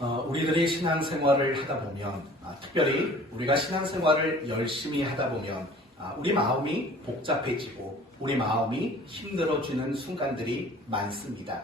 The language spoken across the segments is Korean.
우리들이 신앙생활을 하다 보면, 특별히 우리가 신앙생활을 열심히 하다 보면 우리 마음이 복잡해지고 우리 마음이 힘들어지는 순간들이 많습니다.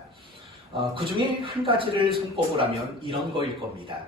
그 중에 한 가지를 손꼽으라면 이런 거일 겁니다.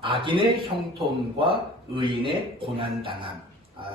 악인의 형통과 의인의 고난당함.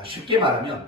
쉽게 말하면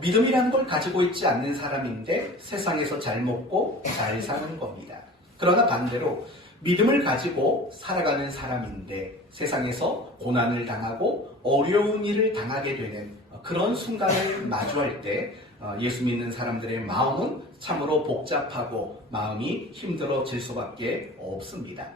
믿음이라는 걸 가지고 있지 않는 사람인데 세상에서 잘 먹고 잘 사는 겁니다. 그러나 반대로 믿음을 가지고 살아가는 사람인데 세상에서 고난을 당하고 어려운 일을 당하게 되는 그런 순간을 마주할 때 예수 믿는 사람들의 마음은 참으로 복잡하고 마음이 힘들어질 수밖에 없습니다.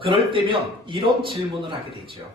그럴 때면 이런 질문을 하게 되죠.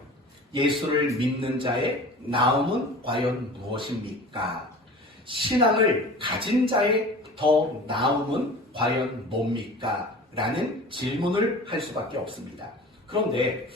예수를 믿는 자의 나음은 과연 무엇입니까? 신앙을 가진 자의 더 나음은 과연 뭡니까? 라는 질문을 할 수밖에 없습니다. 그런데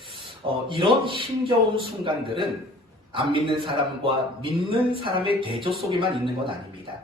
이런 힘겨운 순간들은 안 믿는 사람과 믿는 사람의 대조 속에만 있는 건 아닙니다.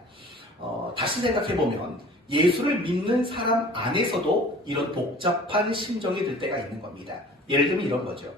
다시 생각해보면 예수를 믿는 사람 안에서도 이런 복잡한 심정이 들 때가 있는 겁니다. 예를 들면 이런 거죠.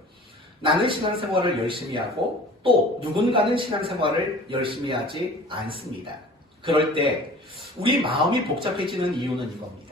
나는 신앙생활을 열심히 하고 또 누군가는 신앙생활을 열심히 하지 않습니다. 그럴 때 우리 마음이 복잡해지는 이유는 이겁니다.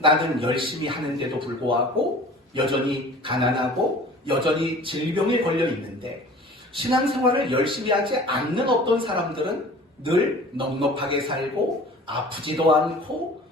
나는 열심히 하는데도 불구하고 여전히 가난하고 여전히 질병에 걸려 있는데 신앙생활을 열심히 하지 않는 어떤 사람들은 늘 넉넉하게 살고 아프지도 않고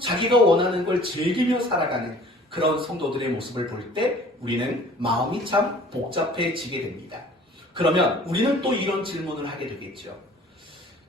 자기가 원하는 걸 즐기며 살아가는 그런 성도들의 모습을 볼 때 우리는 마음이 참 복잡해지게 됩니다. 그러면 우리는 또 이런 질문을 하게 되겠죠.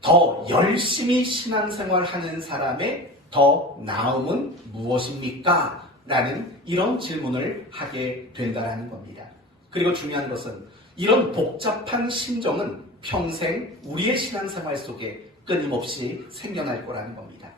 더 열심히 신앙생활하는 사람의 더 나음은 무엇입니까? 라는 이런 질문을 하게 된다는 겁니다. 그리고 중요한 것은 이런 복잡한 심정은 평생 우리의 신앙생활 속에 끊임없이 생겨날 거라는 겁니다.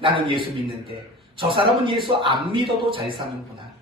나는 예수 믿는데 저 사람은 예수 안 믿어도 잘 사는구나.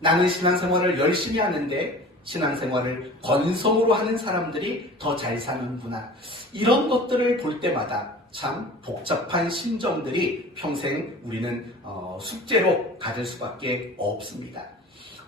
나는 신앙생활을 열심히 하는데 신앙생활을 건성으로 하는 사람들이 더 잘 사는구나. 이런 것들을 볼 때마다 참 복잡한 심정들이 평생 우리는 숙제로 가질 수밖에 없습니다.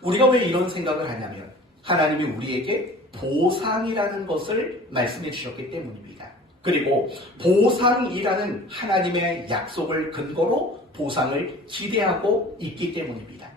우리가 왜 이런 생각을 하냐면 하나님이 우리에게 보상이라는 것을 말씀해 주셨기 때문입니다. 그리고 보상이라는 하나님의 약속을 근거로 보상을 기대하고 있기 때문입니다.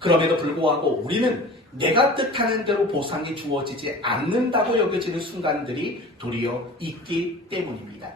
그럼에도 불구하고 우리는 내가 뜻하는 대로 보상이 주어지지 않는다고 여겨지는 순간들이 도리어 있기 때문입니다.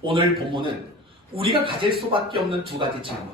오늘 본문은 우리가 가질 수밖에 없는 두 가지 질문.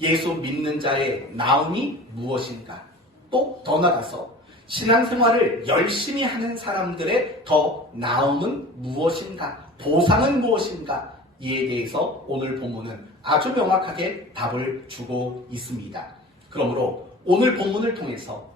예수 믿는 자의 나음이 무엇인가? 또 더 나아가서 신앙생활을 열심히 하는 사람들의 더 나음은 무엇인가? 보상은 무엇인가? 이에 대해서 오늘 본문은 아주 명확하게 답을 주고 있습니다. 그러므로 오늘 본문을 통해서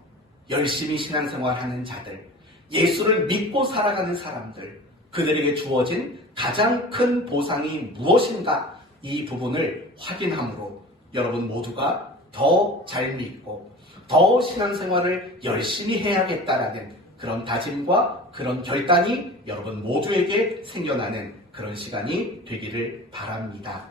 열심히 신앙생활하는 자들, 예수를 믿고 살아가는 사람들, 그들에게 주어진 가장 큰 보상이 무엇인가? 이 부분을 확인함으로 여러분 모두가 더 잘 믿고 더 신앙생활을 열심히 해야겠다라는 그런 다짐과 그런 결단이 여러분 모두에게 생겨나는 그런 시간이 되기를 바랍니다.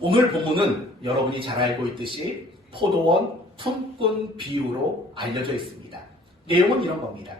오늘 본문은 여러분이 잘 알고 있듯이 포도원 품꾼 비유로 알려져 있습니다. 내용은 이런 겁니다.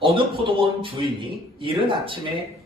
어느 포도원 주인이 이른 아침에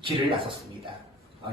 길을 나섰습니다.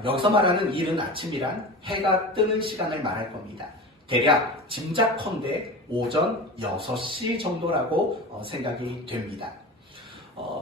여기서 말하는 이른 아침이란 해가 뜨는 시간을 말할 겁니다. 대략 짐작컨대 오전 6시 정도라고 생각이 됩니다.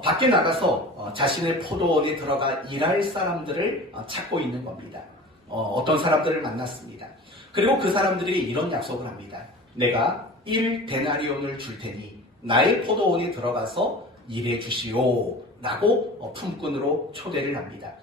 밖에 나가서 자신의 포도원에 들어가 일할 사람들을 찾고 있는 겁니다. 어떤 사람들을 만났습니다. 그리고 그 사람들이 이런 약속을 합니다. 내가 1데나리온을 줄 테니 나의 포도원에 들어가서 일해 주시오 라고 품꾼으로 초대를 합니다.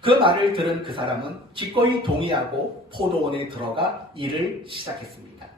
그 말을 들은 그 사람은 기꺼이 동의하고 포도원에 들어가 일을 시작했습니다.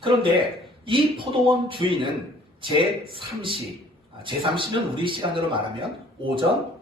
그런데 이 포도원 주인은 제3시는 우리 시간으로 말하면 오전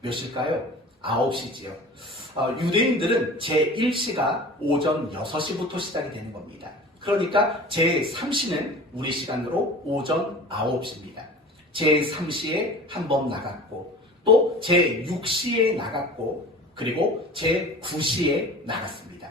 몇 시일까요? 9시지요. 유대인들은 제1시가 오전 6시부터 시작이 되는 겁니다. 그러니까 제3시는 우리 시간으로 오전 9시입니다. 제3시에 한 번 나갔고 또 제6시에 나갔고 그리고 제9시에 나갔습니다.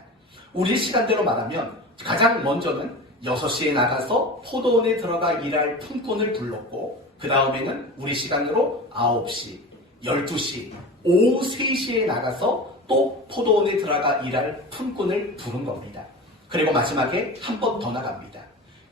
우리 시간대로 말하면 가장 먼저는 6시에 나가서 포도원에 들어가 일할 품꾼을 불렀고 그 다음에는 우리 시간으로 9시, 12시, 오후 3시에 나가서 또 포도원에 들어가 일할 품꾼을 부른 겁니다. 그리고 마지막에 한 번 더 나갑니다.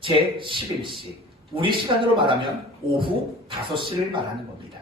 제 11시, 우리 시간으로 말하면 오후 5시를 말하는 겁니다.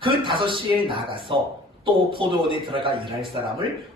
그 5시에 나가서 또 포도원에 들어가 일할 사람을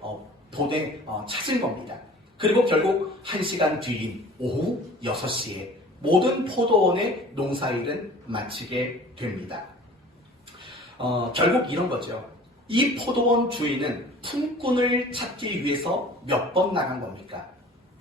찾은 겁니다. 그리고 결국 1시간 뒤인 오후 6시에 모든 포도원의 농사일은 마치게 됩니다. 결국 이런 거죠. 이 포도원 주인은 품꾼을 찾기 위해서 몇 번 나간 겁니까?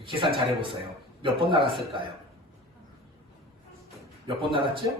계산 잘 해보세요. 몇 번 나갔을까요? 몇 번 나갔죠?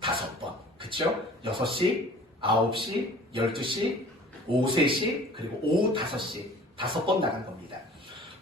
5번. 그쵸? 6시, 9시, 12시, 오후 3시, 그리고 오후 5시. 5번 나간 겁니다.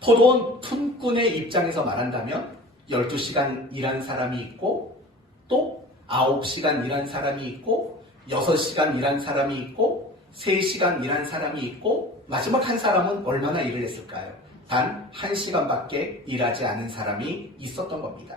포도원 품꾼의 입장에서 말한다면 12시간 일한 사람이 있고 또 9시간 일한 사람이 있고 6시간 일한 사람이 있고 3시간 일한 사람이 있고 마지막 한 사람은 얼마나 일을 했을까요? 단 1시간밖에 일하지 않은 사람이 있었던 겁니다.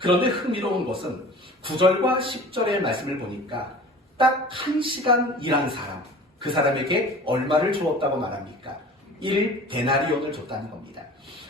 그런데 흥미로운 것은 9절과 10절의 말씀을 보니까 딱 1시간 일한 사람, 그 사람에게 얼마를 주었다고 말합니까? 1데나리온을 줬다는 겁니다.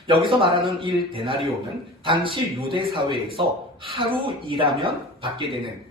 여기서 말하는 1데나리온은 당시 유대 사회에서 하루 일하면 받게 되는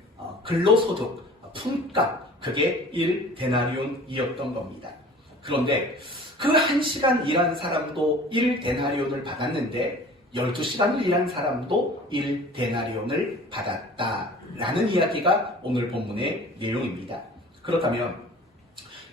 근로소득, 품값, 그게 1데나리온이었던 겁니다. 그런데 그 1시간 일한 사람도 1데나리온을 받았는데 12시간을 일한 사람도 1데나리온을 받았다라는 이야기가 오늘 본문의 내용입니다. 그렇다면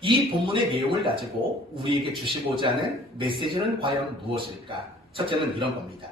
이 본문의 내용을 가지고 우리에게 주시고자 하는 메시지는 과연 무엇일까? 첫째는 이런 겁니다.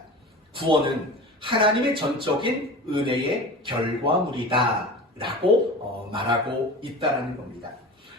구원은 하나님의 전적인 은혜의 결과물이다 라고 말하고 있다는 겁니다.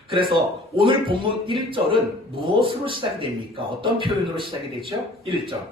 그래서 오늘 본문 1절은 무엇으로 시작이 됩니까? 어떤 표현으로 시작이 되죠? 1절.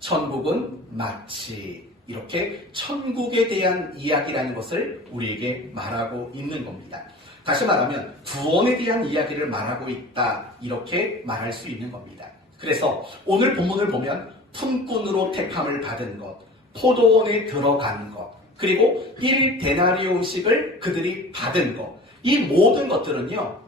천국은 마치 이렇게 천국에 대한 이야기라는 것을 우리에게 말하고 있는 겁니다. 다시 말하면 구원에 대한 이야기를 말하고 있다 이렇게 말할 수 있는 겁니다. 그래서 오늘 본문을 보면 품꾼으로 택함을 받은 것, 포도원에 들어간 것, 그리고 1데나리온씩을 그들이 받은 것, 이 모든 것들은요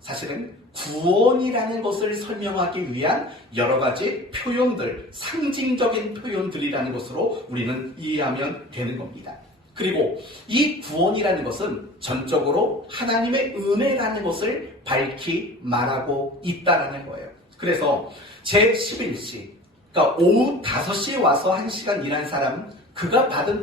사실은 구원이라는 것을 설명하기 위한 여러 가지 표현들, 상징적인 표현들이라는 것으로 우리는 이해하면 되는 겁니다. 그리고 이 구원이라는 것은 전적으로 하나님의 은혜라는 것을 밝히 말하고 있다는 거예요. 그래서 제11시, 그러니까 오후 5시에 와서 1시간 일한 사람, 그가 받은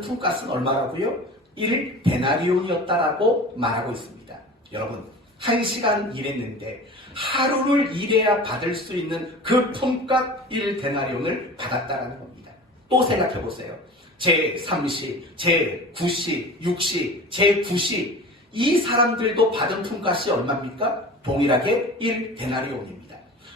품값은 얼마라고요? 1데나리온이었다라고 말하고 있습니다. 여러분, 1시간 일했는데 하루를 일해야 받을 수 있는 그 품값 1데나리온을 받았다라는 겁니다. 또 생각해 보세요. 제3시, 제9시, 6시, 제9시 이 사람들도 받은 품값이 얼마입니까? 동일하게 1데나리온입니다.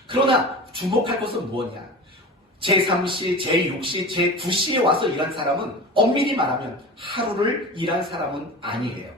그러나 주목할 것은 무엇이냐? 제3시, 제6시, 제9시에 와서 일한 사람은 엄밀히 말하면 하루를 일한 사람은 아니에요.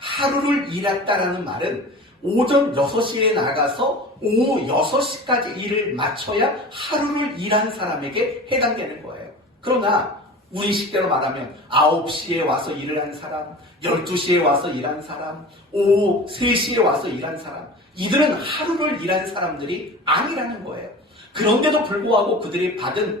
하루를 일했다라는 말은 오전 6시에 나가서 오후 6시까지 일을 마쳐야 하루를 일한 사람에게 해당되는 거예요. 그러나 우리 식대로 말하면 9시에 와서 일을 한 사람, 12시에 와서 일한 사람, 오후 3시에 와서 일한 사람, 이들은 하루를 일한 사람들이 아니라는 거예요. 그런데도 불구하고 그들이 받은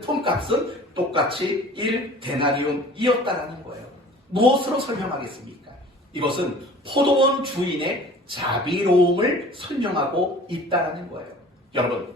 품값은 똑같이 1데나리온이었다라는 거예요. 무엇으로 설명하겠습니까? 이것은 포도원 주인의 자비로움을 설명하고 있다는 거예요. 여러분,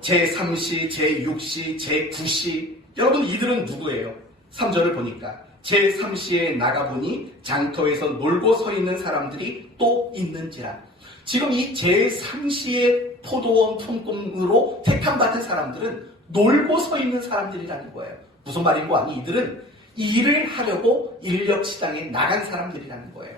제3시, 제6시, 제9시 여러분 이들은 누구예요? 3절을 보니까 제3시에 나가보니 장터에서 놀고 서 있는 사람들이 또 있는지라. 지금 이 제3시의 포도원 품꾼으로 택함받은 사람들은 놀고 서 있는 사람들이라는 거예요. 무슨 말인고 아니 이들은 일을 하려고 인력시장에 나간 사람들이라는 거예요.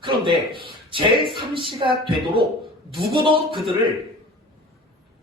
그런데 제3시가 되도록 누구도 그들을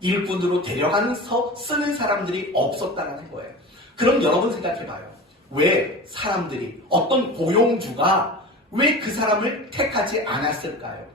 일꾼으로 데려가서 쓰는 사람들이 없었다는 거예요. 그럼 여러분 생각해봐요. 왜 사람들이, 어떤 고용주가 왜 그 사람을 택하지 않았을까요?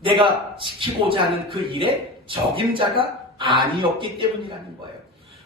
내가 시키고자 하는 그 일에 적임자가 아니었기 때문이라는 거예요.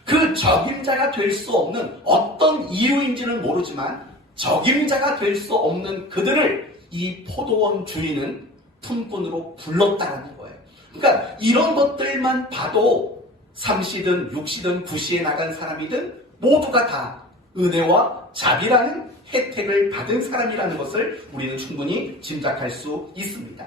그 적임자가 될 수 없는 어떤 이유인지는 모르지만 적임자가 될 수 없는 그들을 이 포도원 주인은 품꾼으로 불렀다라는 거예요. 그러니까 이런 것들만 봐도 3시든 6시든 9시에 나간 사람이든 모두가 다 은혜와 자비라는 혜택을 받은 사람이라는 것을 우리는 충분히 짐작할 수 있습니다.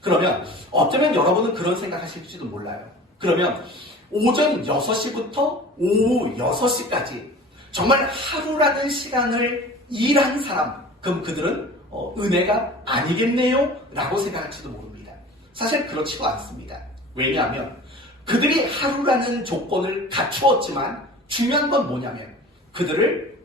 그러면 어쩌면 여러분은 그런 생각하실지도 몰라요. 그러면 오전 6시부터 오후 6시까지 정말 하루라는 시간을 일한 사람, 그럼 그들은 은혜가 아니겠네요? 라고 생각할지도 모릅니다. 사실 그렇지도 않습니다. 왜냐하면 그들이 하루라는 조건을 갖추었지만 중요한 건 뭐냐면 그들을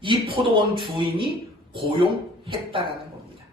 이 포도원 주인이 고용했다라는 겁니다.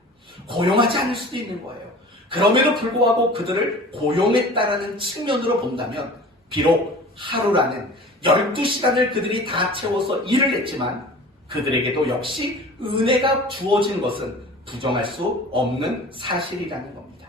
고용하지 않을 수도 있는 거예요. 그럼에도 불구하고 그들을 고용했다라는 측면으로 본다면 비록 하루라는 12시간을 그들이 다 채워서 일을 했지만 그들에게도 역시 은혜가 주어진 것은 부정할 수 없는 사실이라는 겁니다.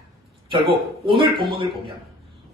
결국 오늘 본문을 보면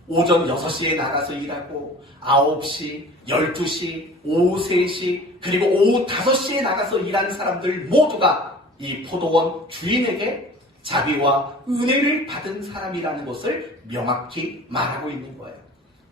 오전 6시에 나가서 일하고 9시, 12시, 오후 3시, 그리고 오후 5시에 나가서 일하는 사람들 모두가 이 포도원 주인에게 자비와 은혜를 받은 사람이라는 것을 명확히 말하고 있는 거예요.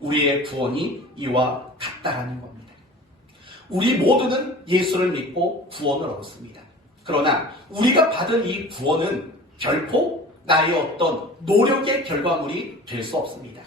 우리의 구원이 이와 같다라는 겁니다. 우리 모두는 예수를 믿고 구원을 얻습니다. 그러나 우리가 받은 이 구원은 결코 나의 어떤 노력의 결과물이 될 수 없습니다.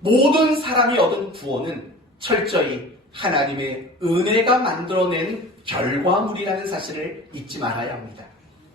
모든 사람이 얻은 구원은 철저히 하나님의 은혜가 만들어낸 결과물이라는 사실을 잊지 말아야 합니다.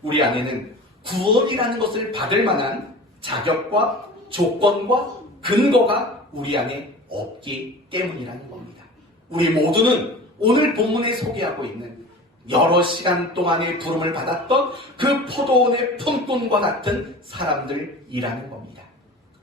우리 안에는 구원이라는 것을 받을 만한 자격과 조건과 근거가 우리 안에 없기 때문이라는 겁니다. 우리 모두는 오늘 본문에 소개하고 있는 여러 시간 동안의 부름을 받았던 그 포도원의 품꾼과 같은 사람들이라는 겁니다.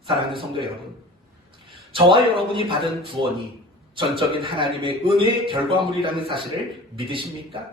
사랑하는 성도 여러분, 저와 여러분이 받은 구원이 전적인 하나님의 은혜의 결과물이라는 사실을 믿으십니까?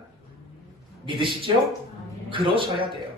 믿으시죠? 그러셔야 돼요.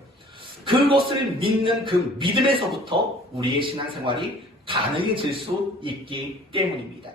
그것을 믿는 그 믿음에서부터 우리의 신앙생활이 가능해질 수 있기 때문입니다.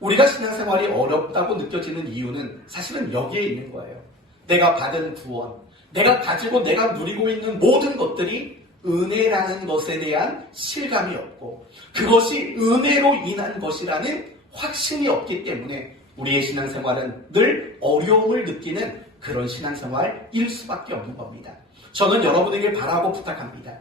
우리가 신앙생활이 어렵다고 느껴지는 이유는 사실은 여기에 있는 거예요. 내가 받은 구원, 내가 가지고 내가 누리고 있는 모든 것들이 은혜라는 것에 대한 실감이 없고 그것이 은혜로 인한 것이라는 확신이 없기 때문에 우리의 신앙생활은 늘 어려움을 느끼는 그런 신앙생활일 수밖에 없는 겁니다. 저는 여러분에게 바라고 부탁합니다.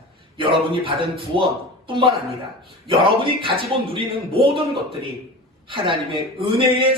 여러분이 받은 구원뿐만 아니라 여러분이 가지고 누리는 모든 것들이 하나님의 은혜의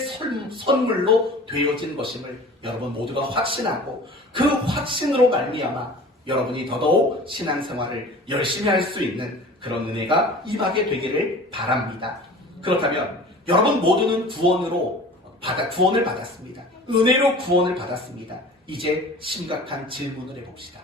선물로 되어진 것임을 여러분 모두가 확신하고 그 확신으로 말미암아 여러분이 더더욱 신앙생활을 열심히 할 수 있는 그런 은혜가 임하게 되기를 바랍니다. 그렇다면 여러분 모두는 구원을 받았습니다. 은혜로 구원을 받았습니다. 이제 심각한 질문을 해봅시다.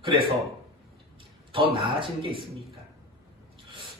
그래서 더 나아진 게 있습니까?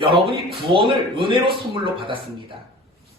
여러분이 구원을 은혜로 선물로 받았습니다.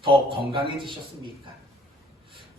더 건강해지셨습니까?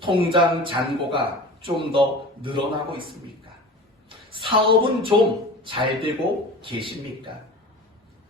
통장 잔고가 좀 더 늘어나고 있습니까? 사업은 좀 잘 되고 계십니까?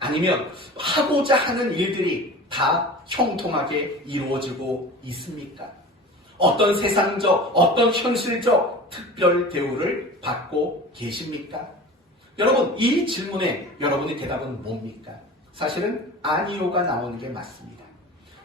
아니면 하고자 하는 일들이 다 형통하게 이루어지고 있습니까? 어떤 세상적, 어떤 현실적 특별 대우를 받고 계십니까? 여러분, 이 질문에 여러분의 대답은 뭡니까? 사실은 아니요가 나오는 게 맞습니다.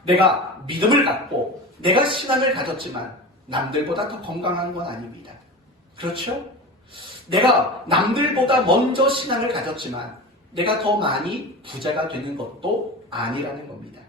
내가 믿음을 갖고 내가 신앙을 가졌지만 남들보다 더 건강한 건 아닙니다. 그렇죠? 내가 남들보다 먼저 신앙을 가졌지만 내가 더 많이 부자가 되는 것도 아니라는 겁니다.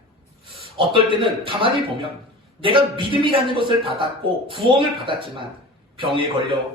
어떨 때는 가만히 보면 내가 믿음이라는 것을 받았고 구원을 받았지만 병에 걸려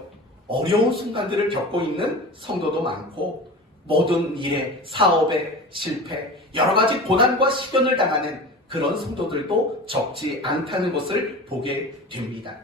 어려운 순간들을 겪고 있는 성도도 많고 모든 일에 사업에 실패, 여러 가지 고난과 시련을 당하는 그런 성도들도 적지 않다는 것을 보게 됩니다.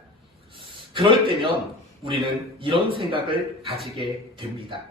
그럴 때면 우리는 이런 생각을 가지게 됩니다.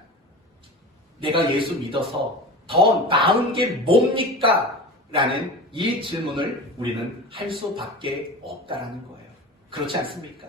내가 예수 믿어서 더 나은 게 뭡니까? 라는 이 질문을 우리는 할 수밖에 없다라는 거예요. 그렇지 않습니까?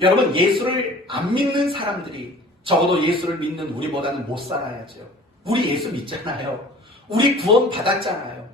여러분, 예수를 안 믿는 사람들이 적어도 예수를 믿는 우리보다는 못 살아야죠. 우리 예수 믿잖아요. 우리 구원 받았잖아요.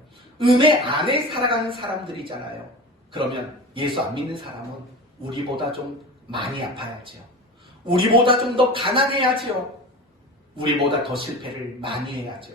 은혜 안에 살아가는 사람들이잖아요. 그러면 예수 안 믿는 사람은 우리보다 좀 많이 아파야죠. 우리보다 좀 더 가난해야죠. 우리보다 더 실패를 많이 해야죠.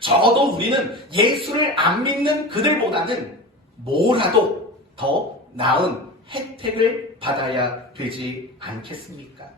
적어도 우리는 예수를 안 믿는 그들보다는 뭐라도 더 나은 혜택을 받아야 되지 않겠습니까?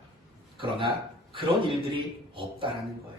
그러나 그런 일들이 없다라는 거예요.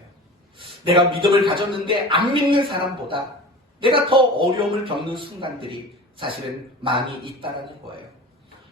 내가 믿음을 가졌는데 안 믿는 사람보다 내가 더 어려움을 겪는 순간들이 사실은 많이 있다라는 거예요.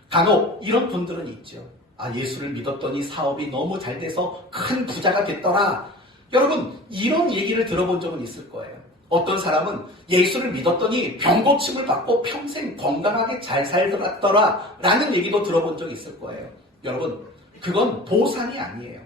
간혹 이런 분들은 있죠. 예수를 믿었더니 사업이 너무 잘 돼서 큰 부자가 됐더라. 여러분, 이런 얘기를 들어본 적은 있을 거예요. 어떤 사람은 예수를 믿었더니 병고침을 받고 평생 건강하게 잘 살더라 라는 얘기도 들어본 적이 있을 거예요. 여러분, 그건 보상이 아니에요.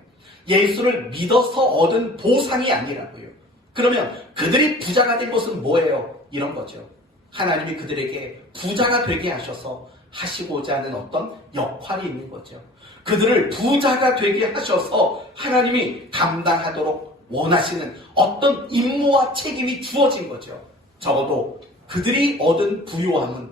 예수를 믿어서 얻은 보상이 아니라고요. 그러면 그들이 부자가 된 것은 뭐예요? 이런 거죠. 하나님이 그들에게 부자가 되게 하셔서 하시고자 하는 어떤 역할이 있는 거죠. 그들을 부자가 되게 하셔서 하나님이 감당하도록 원하시는 어떤 임무와 책임이 주어진 거죠. 적어도 그들이 얻은 부요함은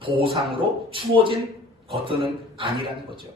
보상으로 주어진 것들은 아니라는 거죠.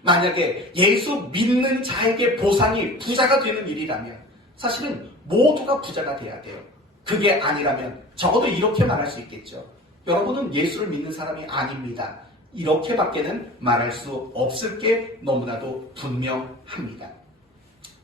만약에 예수 믿는 자에게 보상이 부자가 되는 일이라면 사실은 모두가 부자가 돼야 돼요. 그게 아니라면 적어도 이렇게 말할 수 있겠죠. 여러분은 예수를 믿는 사람이 아닙니다. 이렇게밖에는 말할 수 없을 게 너무나도 분명합니다.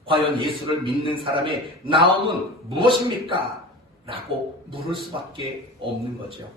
과연 예수를 믿는 사람의 나음은 무엇입니까? 라고 물을 수밖에 없는 거죠.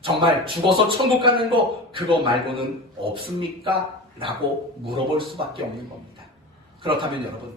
정말 죽어서 천국 가는 거 그거 말고는 없습니까? 라고 물어볼 수밖에 없는 겁니다. 그렇다면 여러분,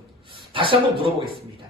다시 한번 물어보겠습니다.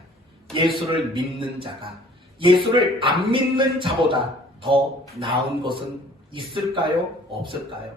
예수를 믿는 자가 예수를 안 믿는 자보다 더 나은 것은 있을까요? 없을까요?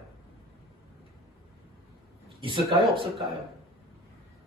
있을까요? 없을까요?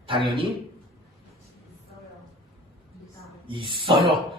당연히 있어요.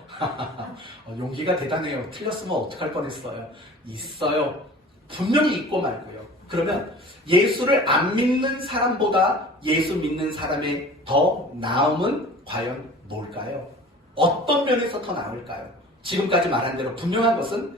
용기가 대단해요. 틀렸으면 어떡할 뻔했어요. 있어요. 분명히 있고 말고요. 그러면 예수를 안 믿는 사람보다 예수 믿는 사람의 더 나음은 과연 뭘까요? 어떤 면에서 더 나을까요? 지금까지 말한 대로 분명한 것은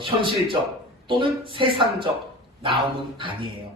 현실적 또는 세상적 나음은 아니에요.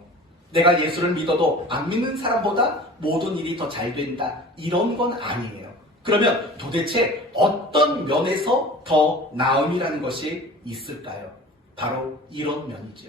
내가 예수를 믿어도 안 믿는 사람보다 모든 일이 더 잘 된다. 이런 건 아니에요. 그러면 도대체 어떤 면에서 더 나음이라는 것이 있을까요? 바로 이런 면이죠.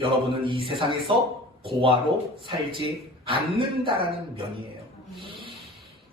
여러분은 이 세상에서 고아로 살지 않는다라는 면이에요.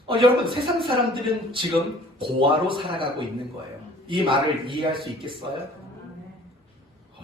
여러분, 세상 사람들은 지금 고아로 살아가고 있는 거예요. 이 말을 이해할 수 있겠어요?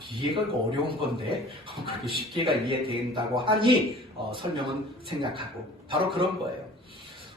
이해가 어려운 건데 그렇게 쉽게가 이해된다고 하니 설명은 생략하고 바로 그런 거예요.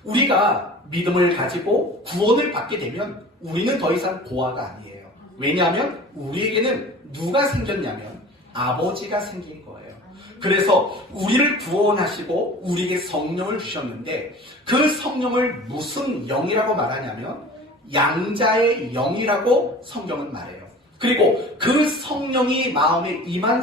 우리가 믿음을 가지고 구원을 받게 되면 우리는 더 이상 고아가 아니에요. 왜냐하면 우리에게는 누가 생겼냐면 아버지가 생긴 거예요. 그래서 우리를 구원하시고 우리에게 성령을 주셨는데 그 성령을 무슨 영이라고 말하냐면 양자의 영이라고 성경은 말해요. 그리고 그 성령이 마음에 임한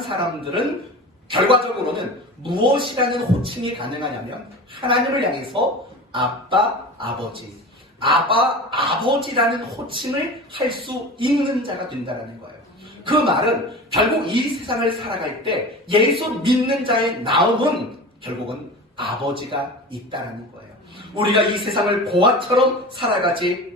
사람들은 결과적으로는 무엇이라는 호칭이 가능하냐면 하나님을 향해서 아빠, 아버지, 아바, 아버지라는 호칭을 할 수 있는 자가 된다는 거예요. 그 말은 결국 이 세상을 살아갈 때 예수 믿는 자의 나음은 결국은 아버지가 있다는 거예요. 우리가 이 세상을 고아처럼 살아가지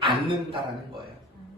않는다는 거예요.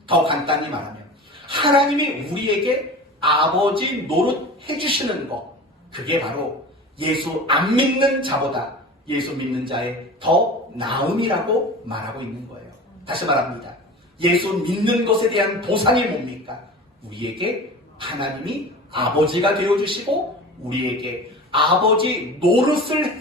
더 간단히 말하면 하나님이 우리에게 아버지 노릇 해주시는 것, 그게 바로 예수 안 믿는 자보다 예수 믿는 자의 더 나음이라고 말하고 있는 거예요. 다시 말합니다. 예수 믿는 것에 대한 보상이 뭡니까? 우리에게 하나님이 아버지가 되어주시고 우리에게 아버지 노릇을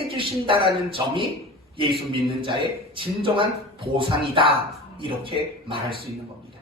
해주신다라는 점이 예수 믿는 자의 진정한 보상이다. 이렇게 말할 수 있는 겁니다.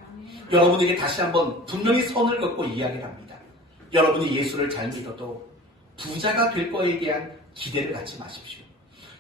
여러분에게 다시 한번 분명히 선을 긋고 이야기를 합니다. 여러분이 예수를 잘 믿어도 부자가 될 거에 대한 기대를 갖지 마십시오.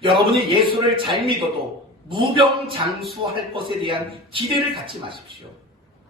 여러분이 예수를 잘 믿어도 무병장수할 것에 대한 기대를 갖지 마십시오.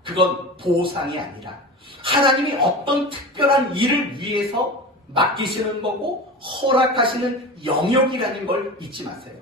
그건 보상이 아니라 하나님이 어떤 특별한 일을 위해서 맡기시는 거고 허락하시는 영역이라는 걸 잊지 마세요.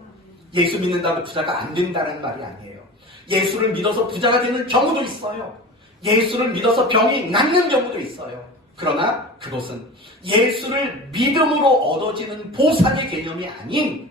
예수 믿는다고 부자가 안 된다는 말이 아니에요. 예수를 믿어서 부자가 되는 경우도 있어요. 예수를 믿어서 병이 낫는 경우도 있어요. 그러나 그것은 예수를 믿음으로 얻어지는 보상의 개념이 아닌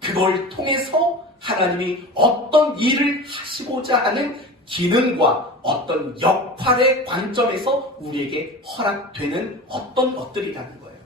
그걸 통해서 하나님이 어떤 일을 하시고자 하는 기능과 어떤 역할의 관점에서 우리에게 허락되는 어떤 것들이라는 거예요.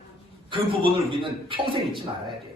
그 부분을 우리는 평생 잊지 말아야 돼요.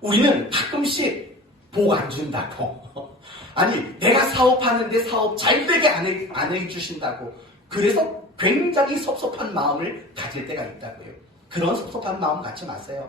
우리는 가끔씩 복 안 준다고 아니 내가 사업하는데 사업 잘되게 안 해주신다고 그래서 굉장히 섭섭한 마음을 가질 때가 있다고요. 그런 섭섭한 마음 갖지 마세요.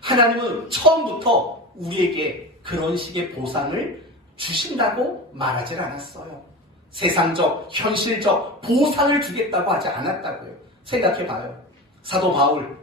하나님은 처음부터 우리에게 그런 식의 보상을 주신다고 말하지 않았어요. 세상적, 현실적 보상을 주겠다고 하지 않았다고요. 생각해봐요. 사도 바울,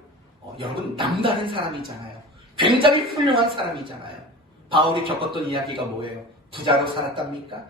여러분 남다른 사람이잖아요. 굉장히 훌륭한 사람이잖아요. 바울이 겪었던 이야기가 뭐예요? 부자로 살았답니까?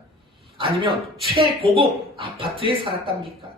아니면 최고급 아파트에 살았답니까?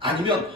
아니면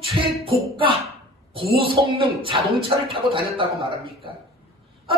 최고가 고성능 자동차를 타고 다녔다고 말합니까?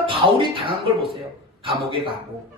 바울이 당한 걸 보세요. 감옥에 가고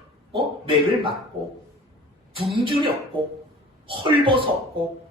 매를 맞고 굶주렸고 헐벗었고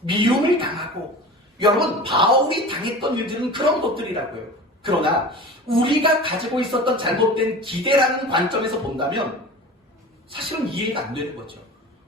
미움을 당하고 여러분 바울이 당했던 일들은 그런 것들이라고요. 그러나 우리가 가지고 있었던 잘못된 기대라는 관점에서 본다면 사실은 이해가 안 되는 거죠.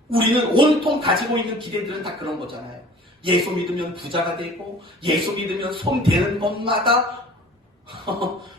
우리는 온통 가지고 있는 기대들은 다 그런 거잖아요. 예수 믿으면 부자가 되고 예수 믿으면 손 대는 것마다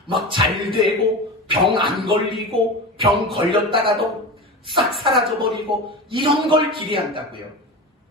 막 잘 되고 병 안 걸리고 병 걸렸다가도 싹 사라져버리고 이런 걸 기대한다고요.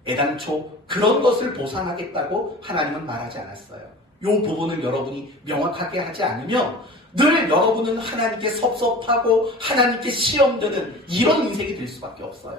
애당초 그런 것을 보상하겠다고 하나님은 말하지 않았어요. 이 부분을 여러분이 명확하게 하지 않으면 늘 여러분은 하나님께 섭섭하고 하나님께 시험되는 이런 인생이 될 수밖에 없어요.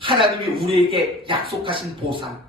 하나님이 우리에게 약속하신 보상,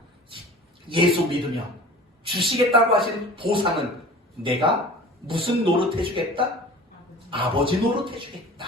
예수 믿으면 주시겠다고 하신 보상은 내가 무슨 노릇 해주겠다? 아버지 노릇 해주겠다.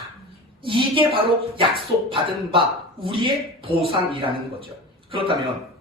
이게 바로 약속받은 바 우리의 보상이라는 거죠. 그렇다면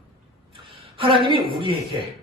하나님이 우리에게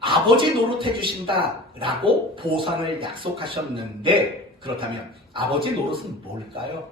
아버지 노릇 해주신다라고 보상을 약속하셨는데 그렇다면 아버지 노릇은 뭘까요?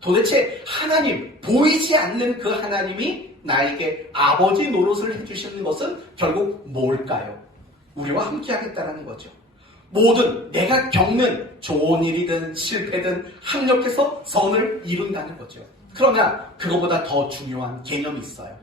도대체 하나님, 보이지 않는 그 하나님이 나에게 아버지 노릇을 해주시는 것은 결국 뭘까요? 우리와 함께 하겠다는 거죠. 모든 내가 겪는 좋은 일이든 실패든 합력해서 선을 이룬다는 거죠. 그러나 그거보다 더 중요한 개념이 있어요.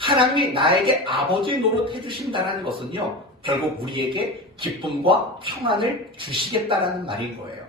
하나님이 나에게 아버지 노릇 해주신다는 것은요, 결국 우리에게 기쁨과 평안을 주시겠다라는 말인 거예요.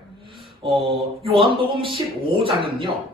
요한복음 15장은요,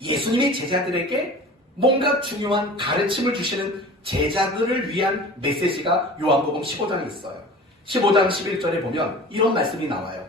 예수님이 제자들에게 뭔가 중요한 가르침을 주시는 제자들을 위한 메시지가 요한복음 15장에 있어요. 15장 11절에 보면 이런 말씀이 나와요.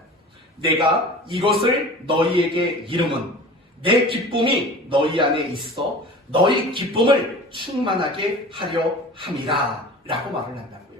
내가 이것을 너희에게 이름은 내 기쁨이 너희 안에 있어 너희 기쁨을 충만하게 하려 함이라 라고 말을 한다고요.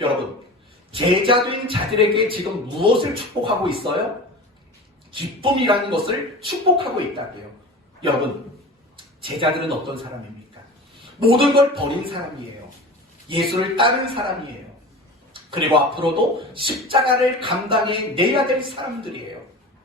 여러분, 제자된 자들에게 지금 무엇을 축복하고 있어요? 기쁨이라는 것을 축복하고 있다고요. 여러분, 제자들은 어떤 사람입니까? 모든 걸 버린 사람이에요. 예수를 따른 사람이에요. 그리고 앞으로도 십자가를 감당해 내야 될 사람들이에요.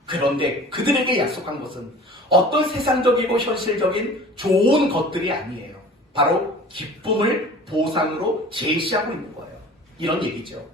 그런데 그들에게 약속한 것은 어떤 세상적이고 현실적인 좋은 것들이 아니에요. 바로 기쁨을 보상으로 제시하고 있는 거예요. 이런 얘기죠.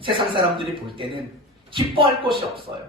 세상 사람들이 볼 때는 기뻐할 것이 없어요.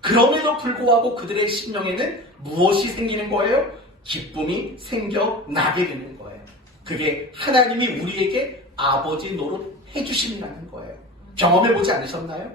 그럼에도 불구하고 그들의 심령에는 무엇이 생기는 거예요? 기쁨이 생겨나게 되는 거예요. 그게 하나님이 우리에게 아버지 노릇 해주심이라는 거예요. 경험해보지 않으셨나요?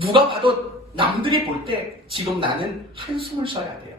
누가 봐도 남들이 볼 때 지금 나는 한숨을 쉬어야 돼요.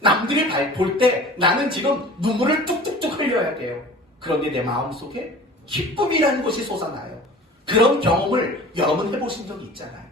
남들이 볼 때 나는 지금 눈물을 뚝뚝뚝 흘려야 돼요. 그런데 내 마음속에 기쁨이라는 것이 솟아나요. 그런 경험을 여러분 해보신 적이 있잖아요.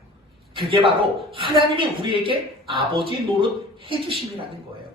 그게 바로 하나님이 우리에게 아버지 노릇 해주심이라는 거예요.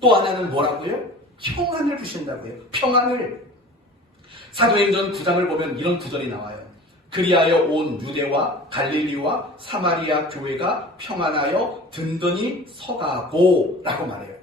또 하나는 뭐라고요? 평안을 주신다고요. 평안을. 사도행전 9장을 보면 이런 구절이 나와요. 그리하여 온 유대와 갈릴리와 사마리아 교회가 평안하여 든든히 서가고 라고 말해요.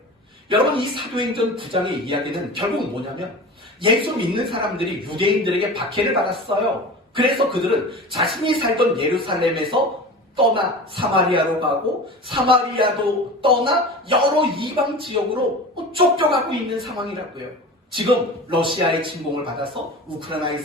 여러분, 이 사도행전 9장의 이야기는 결국 뭐냐면 예수 믿는 사람들이 유대인들에게 박해를 받았어요. 그래서 그들은 자신이 살던 예루살렘에서 떠나 사마리아로 가고 사마리아도 떠나 여러 이방 지역으로 쫓겨가고 있는 상황이라고요. 지금 러시아의 침공을 받아서 우크라이나의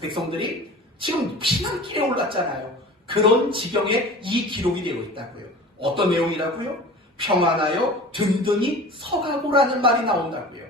백성들이 지금 피난길에 올랐잖아요. 그런 지경에 이 기록이 되어 있다고요. 어떤 내용이라고요? 평안하여 든든히 서가고라는 말이 나온다고요.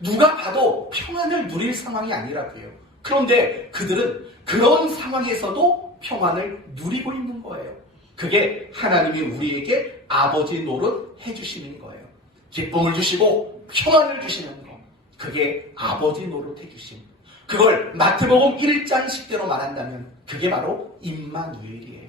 누가 봐도 평안을 누릴 상황이 아니라고요. 그런데 그들은 그런 상황에서도 평안을 누리고 있는 거예요. 그게 하나님이 우리에게 아버지 노릇 해주시는 거예요. 기쁨을 주시고 평안을 주시는 거. 그게 아버지 노릇 해주심. 그걸 마태복음 1장 10대로 말한다면 그게 바로 임마누엘이에요.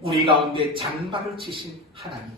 우리 가운데 장막을 치신 하나님.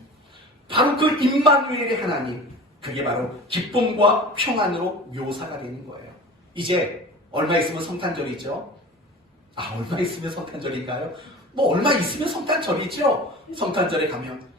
바로 그 임마누엘의 하나님. 그게 바로 기쁨과 평안으로 묘사가 되는 거예요. 이제 얼마 있으면 성탄절이죠. 얼마 있으면 성탄절인가요? 얼마 있으면 성탄절이죠. 성탄절에 가면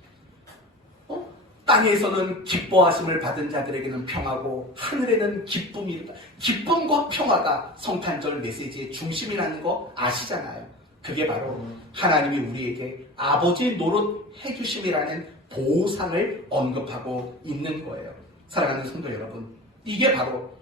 땅에서는 기뻐하심을 받은 자들에게는 평화고 하늘에는 기쁨이다. 기쁨과 평화가 성탄절 메시지의 중심이라는 거 아시잖아요. 그게 바로 하나님이 우리에게 아버지 노릇 해주심이라는 보상을 언급하고 있는 거예요. 사랑하는 성도 여러분, 이게 바로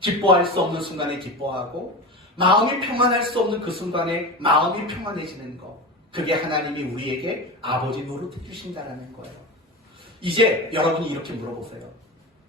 기뻐할 수 없는 순간에 기뻐하고 마음이 평안할 수 없는 그 순간에 마음이 평안해지는 거. 그게 하나님이 우리에게 아버지 노릇 해주신다라는 거예요. 이제 여러분이 이렇게 물어보세요.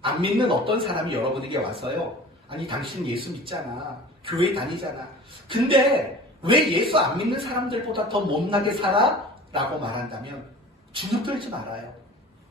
안 믿는 어떤 사람이 여러분에게 와서요. 아니 당신 예수 믿잖아. 교회 다니잖아. 근데 왜 예수 안 믿는 사람들보다 더 못나게 살아? 라고 말한다면 주눅들지 말아요.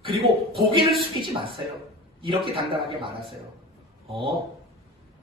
그리고 고개를 숙이지 마세요. 이렇게 당당하게 말하세요.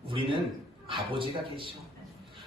우리는 아버지가 계셔.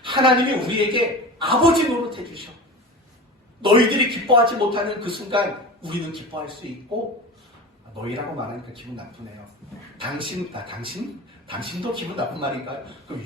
하나님이 우리에게 아버지 노릇해 주셔. 너희들이 기뻐하지 못하는 그 순간 우리는 기뻐할 수 있고, 너희라고 말하니까 기분 나쁘네요. 당신도 기분 나쁜 말인가요? 그럼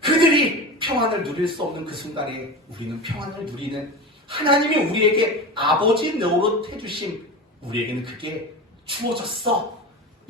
그들이 평안을 누릴 수 없는 그 순간에 우리는 평안을 누리는 하나님이 우리에게 아버지 노릇 해주심, 우리에게는 그게 주어졌어.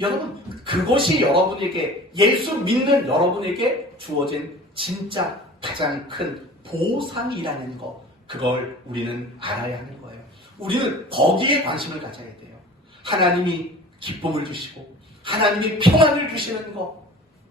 여러분, 그것이 여러분에게, 예수 믿는 여러분에게 주어진 진짜 가장 큰 보상이라는 거, 그걸 우리는 알아야 하는 거예요. 우리는 거기에 관심을 가져야 돼요. 하나님이 기쁨을 주시고 하나님이 평안을 주시는 것,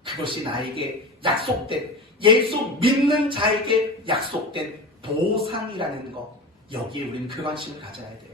그것이 나에게 약속된, 예수 믿는 자에게 약속된 보상이라는 것, 여기에 우리는 그 관심을 가져야 돼요.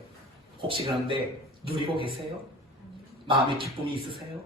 혹시 그런데 누리고 계세요? 마음에 기쁨이 있으세요?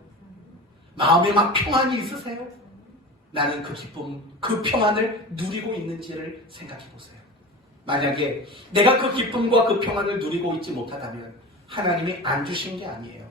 마음에 막 평안이 있으세요? 나는 그 기쁨, 그 평안을 누리고 있는지를 생각해 보세요. 만약에 내가 그 기쁨과 그 평안을 누리고 있지 못하다면 하나님이 안 주신 게 아니에요.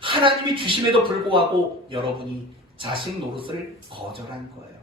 하나님이 주심에도 불구하고 여러분이 자식 노릇을 거절한 거예요.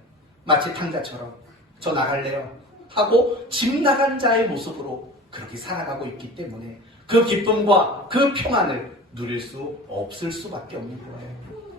마치 탕자처럼 저 나갈래요 하고 집 나간 자의 모습으로 그렇게 살아가고 있기 때문에 그 기쁨과 그 평안을 누릴 수 없을 수밖에 없는 거예요.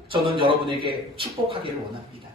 저는 여러분에게 축복하기를 원합니다.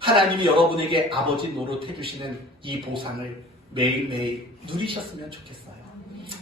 하나님이 여러분에게 아버지 노릇 해주시는 이 보상을 매일매일 누리셨으면 좋겠어요.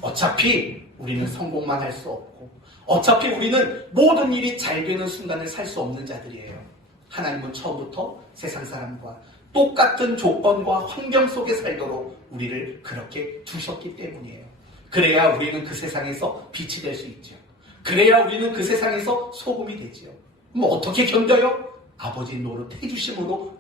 어차피 우리는 성공만 할 수 없고, 어차피 우리는 모든 일이 잘 되는 순간을 살 수 없는 자들이에요. 하나님은 처음부터 세상 사람과 똑같은 조건과 환경 속에 살도록 우리를 그렇게 두셨기 때문이에요. 그래야 우리는 그 세상에서 빛이 될 수 있죠. 그래야 우리는 그 세상에서 소금이 되지요. 그럼 어떻게 견뎌요? 아버지 노릇 해주심으로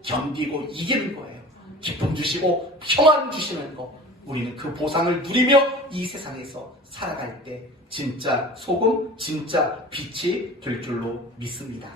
견디고 이기는 거예요. 기쁨 주시고 평안 주시는 거, 우리는 그 보상을 누리며 이 세상에서 살아갈 때 진짜 소금, 진짜 빛이 될 줄로 믿습니다.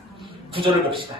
9절을 봅시다.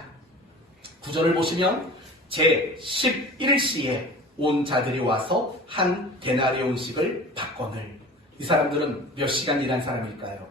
9절을 보시면 제11시에 온 자들이 와서 한 데나리온씩을 받거늘. 이 사람들은 몇 시간 일한 사람일까요?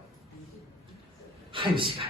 1시간.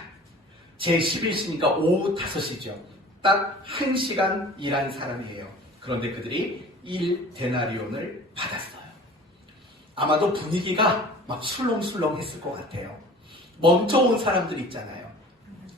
제11시니까 오후 5시죠. 딱 1시간 일한 사람이에요. 그런데 그들이 1데나리온을 받았어요. 아마도 분위기가 막 술렁술렁했을 것 같아요. 먼저 온 사람들 있잖아요.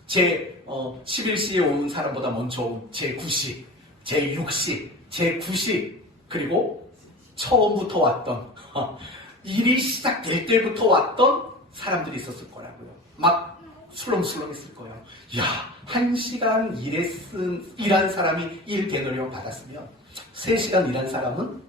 제11시에 온 사람보다 먼저 온 제9시, 제6시, 제9시, 그리고 처음부터 왔던, 일이 시작될 때부터 왔던 사람들이 있었을 거라고요. 막 술렁술렁했을 거예요. 야, 1시간 일한 사람이 1데나리온 받았으면 3시간 일한 사람은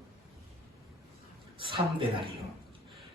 3데나리온,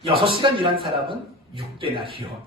6시간 일한 사람은 6데나리온,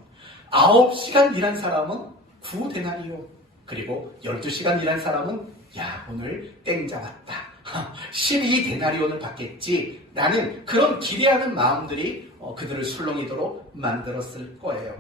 9시간 일한 사람은 9데나리온. 그리고 12시간 일한 사람은 야, 오늘 땡 잡았다. 12데나리온을 받겠지. 라는 그런 기대하는 마음들이 그들을 술렁이도록 만들었을 거예요.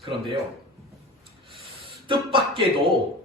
그런데요, 뜻밖에도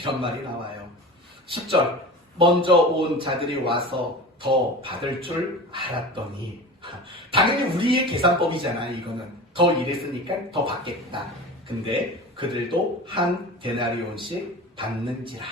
이런 말이 나와요. 10절, 먼저 온 자들이 와서 더 받을 줄 알았더니, 당연히 우리의 계산법이잖아요. 이거는 더 일했으니까 더 받겠다. 근데 그들도 한 데나리온씩 받는지라.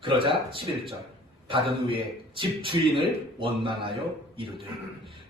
그러자 11절, 받은 후에 집 주인을 원망하여 이르되,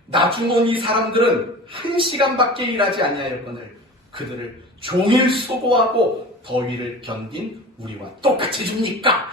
나중 온 이 사람들은 1시간밖에 일하지 아니하였거늘 그들을 종일 수고하고 더위를 견딘 우리와 똑같이 줍니까?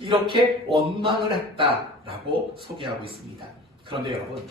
이렇게 원망을 했다라고 소개하고 있습니다. 그런데 여러분,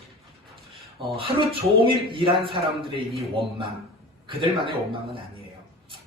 하루 종일 일한 사람들의 이 원망, 그들만의 원망은 아니에요.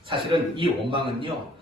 사실은 이 원망은요,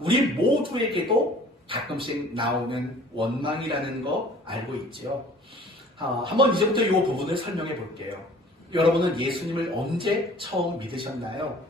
우리 모두에게도 가끔씩 나오는 원망이라는 거 알고 있죠. 한번 이제부터 이 부분을 설명해 볼게요. 여러분은 예수님을 언제 처음 믿으셨나요?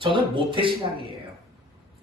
저는 모태신앙이에요.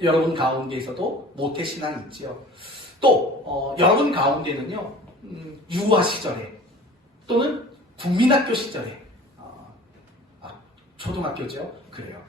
여러분 가운데에서도 모태신앙이 있죠. 또 여러분 가운데는요, 유아 시절에 또는 국민학교 시절에, 초등학교죠? 그래요.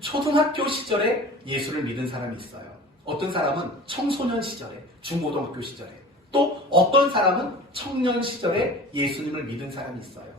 초등학교 시절에 예수를 믿은 사람이 있어요. 어떤 사람은 청소년 시절에, 중고등학교 시절에, 또 어떤 사람은 청년 시절에 예수님을 믿은 사람이 있어요.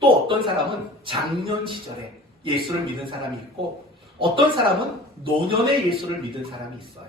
또 어떤 사람은 장년 시절에 예수를 믿은 사람이 있고, 어떤 사람은 노년에 예수를 믿은 사람이 있어요.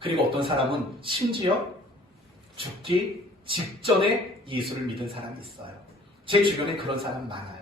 그리고 어떤 사람은 심지어 죽기 직전에 예수를 믿은 사람이 있어요. 제 주변에 그런 사람 많아요.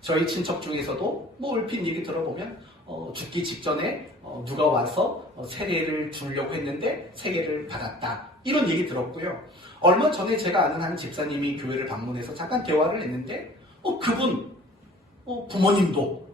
저희 친척 중에서도 뭐 얼핏 얘기 들어보면 죽기 직전에 누가 와서 세례를 주려고 했는데 세례를 받았다. 이런 얘기 들었고요. 얼마 전에 제가 아는 한 집사님이 교회를 방문해서 잠깐 대화를 했는데 그분 부모님도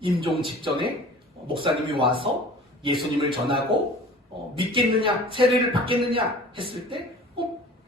임종 직전에 목사님이 와서 예수님을 전하고 믿겠느냐, 세례를 받겠느냐 했을 때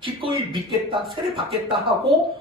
기꺼이 믿겠다, 세례 받겠다 하고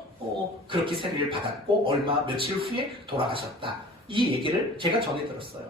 그렇게 세례를 받았고 얼마 며칠 후에 돌아가셨다. 이 얘기를 제가 전해 들었어요.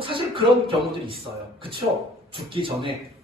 사실 그런 경우들이 있어요. 그쵸? 죽기 전에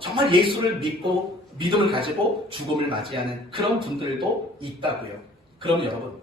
정말 예수를 믿고 믿음을 가지고 죽음을 맞이하는 그런 분들도 있다고요. 그럼 여러분,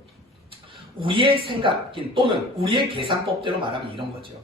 우리의 생각인 또는 우리의 계산법대로 말하면 이런 거죠.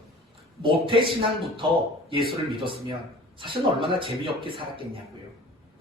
모태신앙부터 예수를 믿었으면 사실은 얼마나 재미없게 살았겠냐고요.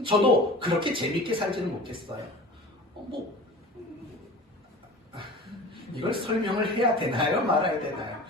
저도 그렇게 재미있게 살지는 못했어요. 이걸 설명을 해야 되나요? 말아야 되나요?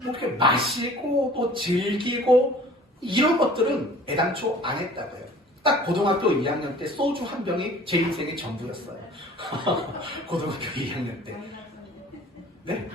이렇게 마시고 또 즐기고 이런 것들은 애당초 안 했다고요. 딱 고등학교 2학년 때 소주 한 병이 제 인생의 전부였어요. 고등학교 2학년 때. 네?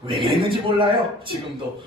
왜 그랬는지 몰라요. 지금도.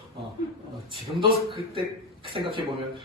지금도 그때 생각해보면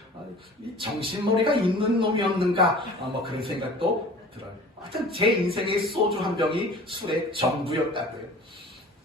정신머리가 있는 놈이었는가 뭐 그런 생각도 들어요. 하여튼 제 인생의 소주 한 병이 술의 전부였다고요.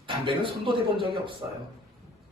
담배는 손도 대본 적이 없어요.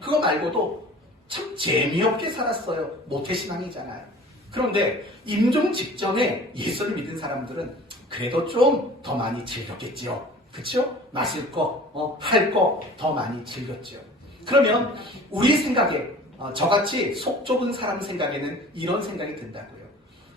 그거 말고도 참 재미없게 살았어요. 모태신앙이잖아요. 그런데 임종 직전에 예수를 믿은 사람들은 그래도 좀 더 많이 즐겼겠지요. 그쵸? 마실 거, 할 거 더 많이 즐겼죠. 그러면 우리 생각에 저같이 속 좁은 사람 생각에는 이런 생각이 든다고요.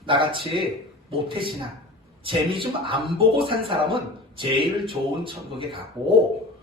나같이 모태신앙, 재미 좀 안 보고 산 사람은 제일 좋은 천국에 가고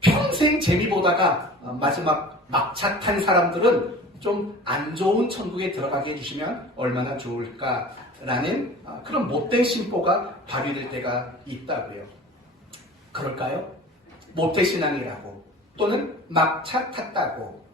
평생 재미 보다가 마지막 막차 탄 사람들은 좀 안 좋은 천국에 들어가게 해주시면 얼마나 좋을까라는 그런 못된 심보가 발휘될 때가 있다고요. 그럴까요? 모태신앙이라고 또는 막차 탔다고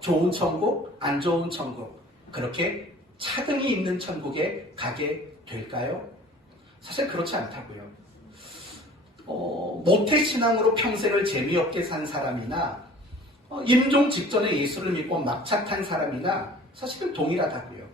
좋은 천국, 안 좋은 천국 그렇게 차등이 있는 천국에 가게 될까요? 사실 그렇지 않다고요. 모태신앙으로 평생을 재미없게 산 사람이나 임종 직전에 예수를 믿고 막차 탄 사람이나 사실은 동일하다고요.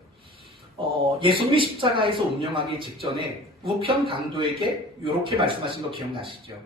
예수님이 십자가에서 운명하기 직전에 우편 강도에게 이렇게 말씀하신 거 기억나시죠?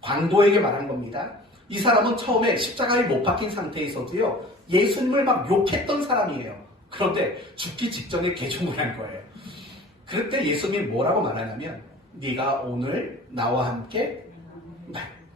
광도에게 말한 겁니다. 이 사람은 처음에 십자가에 못 박힌 상태에서도요, 예수님을 막 욕했던 사람이에요. 그런데 죽기 직전에 개종을 한 거예요. 그럴 때 예수님이 뭐라고 말하냐면 네가 오늘 나와 함께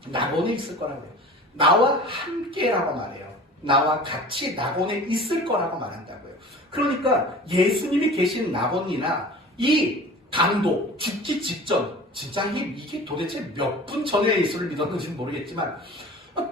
낙원에 있을 거라고요. 나와 함께라고 말해요. 나와 같이 낙원에 있을 거라고 말한다고요. 그러니까 예수님이 계신 낙원이나 이 강도 죽기 직전, 진짜 이게 도대체 몇 분 전에 예수를 믿었는지는 모르겠지만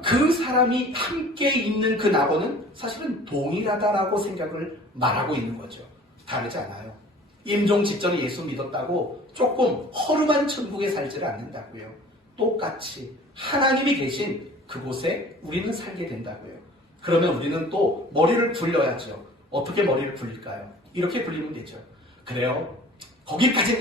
그 사람이 함께 있는 그 낙원은 사실은 동일하다라고 생각을 말하고 있는 거죠. 다르지 않아요. 임종 직전에 예수 믿었다고 조금 허름한 천국에 살지를 않는다고요. 똑같이 하나님이 계신 그곳에 우리는 살게 된다고요. 그러면 우리는 또 머리를 굴려야죠. 어떻게 머리를 굴릴까요? 이렇게 굴리면 되죠. 그래요. 거기까지는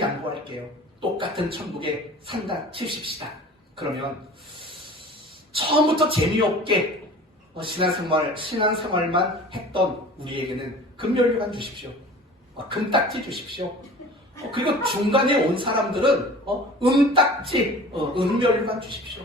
양보할게요. 똑같은 천국에 산다 칩시다. 그러면 처음부터 재미없게 신앙생활만 했던 우리에게는 금연료관 주십시오. 금딱지 주십시오. 그리고 중간에 온 사람들은 은딱지, 은면류관 주십시오.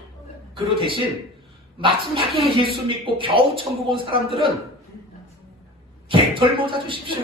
그리고 대신 마지막에 예수 믿고 겨우 천국 온 사람들은 개털 모자 주십시오.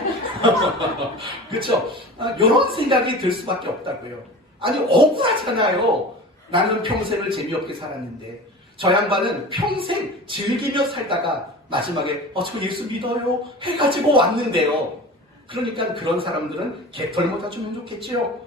그렇죠? 이런 생각이 들 수밖에 없다고요. 아니 억울하잖아요. 나는 평생을 재미없게 살았는데 저 양반은 평생 즐기며 살다가 마지막에 저 예수 믿어요 해가지고 왔는데요. 그러니까 그런 사람들은 개털 모자 주면 좋겠지요.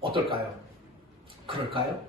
어떨까요? 그럴까요?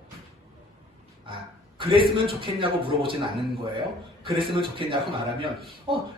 그랬으면 좋겠냐고 물어보진 않는 거예요. 그랬으면 좋겠냐고 말하면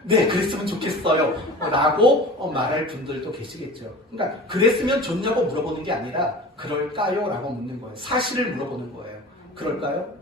네 그랬으면 좋겠어요 라고 말할 분들도 계시겠죠. 그러니까 그랬으면 좋냐고 물어보는 게 아니라 그럴까요? 라고 묻는 거예요. 사실을 물어보는 거예요. 그럴까요?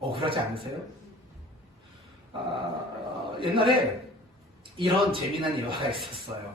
억울하지 않으세요? 옛날에 이런 재미난 예화가 있었어요.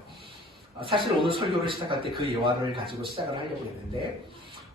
사실 오늘 설교를 시작할 때 그 예화를 가지고 시작을 하려고 했는데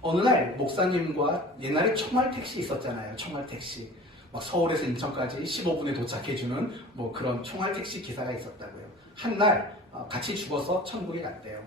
어느 날 목사님과 옛날에 총알택시 있었잖아요. 총알택시. 막 서울에서 인천까지 15분에 도착해주는 뭐 그런 총알택시 기사가 있었다고요. 한 날 같이 죽어서 천국에 갔대요.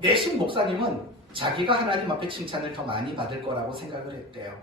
내심 목사님은 자기가 하나님 앞에 칭찬을 더 많이 받을 거라고 생각을 했대요.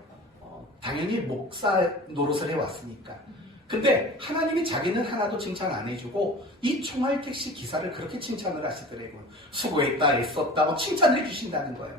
당연히 목사 노릇을 해왔으니까. 근데 하나님이 자기는 하나도 칭찬 안 해주고 이 총알택시 기사를 그렇게 칭찬을 하시더라고요. 수고했다, 애썼다, 칭찬을 해주신다는 거예요.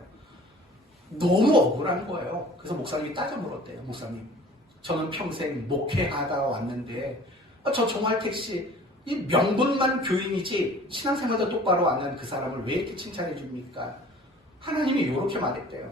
너무 억울한 거예요. 그래서 목사님이 따져 물었대요. 목사님, 저는 평생 목회하다 왔는데 저 총알택시 이 명분만 교인이지 신앙생활도 똑바로 안 한 그 사람을 왜 이렇게 칭찬해 줍니까? 하나님이 이렇게 말했대요.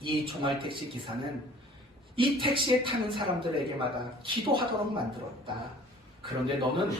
이 총알택시 기사는 이 택시에 타는 사람들에게마다 기도하도록 만들었다. 그런데 너는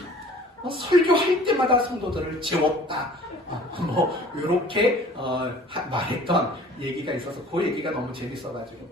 설교할 때마다 성도들을 재웠다. 이렇게 말했던 얘기가 있어서 그 얘기가 너무 재밌어가지고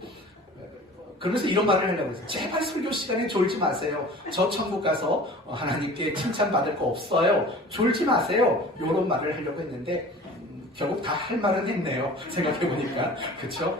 그러면서 이런 말을 하려고 했어요. 제발 설교 시간에 졸지 마세요. 저 천국 가서 하나님께 칭찬받을 거 없어요. 졸지 마세요. 이런 말을 하려고 했는데 결국 다 할 말은 했네요. 생각해보니까. 그렇죠?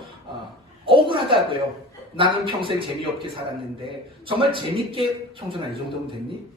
억울하다고요. 나는 평생 재미없게 살았는데 정말 재밌게 청준아 이 정도면 됐니?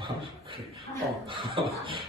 그래.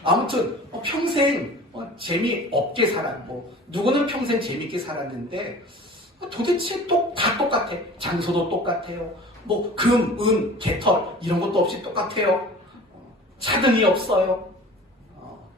아무튼 평생 재미없게 살았고 누구는 평생 재밌게 살았는데 도대체 다 똑같아. 장소도 똑같아요. 뭐 금, 은, 개털 이런 것도 없이 똑같아요. 차등이 없어요.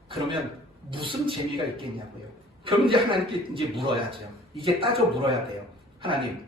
그러면 무슨 재미가 있겠냐고요. 그럼 이제 하나님께 이제 물어야죠. 이제 따져 물어야 돼요. 하나님,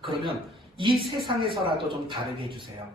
그러면 이 세상에서라도 좀 다르게 해주세요.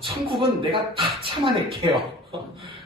천국은 내가 다 참아낼게요.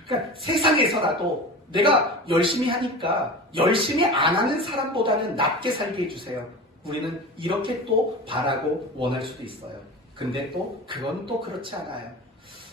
그러니까 세상에서라도 내가 열심히 하니까 열심히 안 하는 사람보다는 낫게 살게 해주세요. 우리는 이렇게 또 바라고 원할 수도 있어요. 근데 또 그건 또 그렇지 않아요.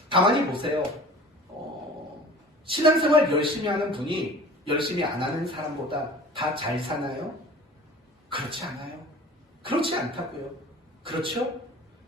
가만히 보세요. 신앙생활 열심히 하는 분이 열심히 안 하는 사람보다 다 잘 사나요? 그렇지 않아요. 그렇지 않다고요. 그렇죠?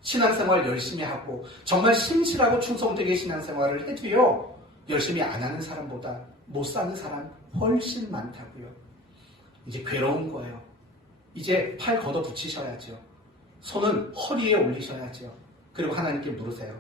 신앙생활 열심히 하고 정말 신실하고 충성되게 신앙생활을 해도요. 열심히 안 하는 사람보다 못 사는 사람 훨씬 많다고요. 이제 괴로운 거예요. 이제 팔 걷어 붙이셔야죠. 손은 허리에 올리셔야죠. 그리고 하나님께 물으세요.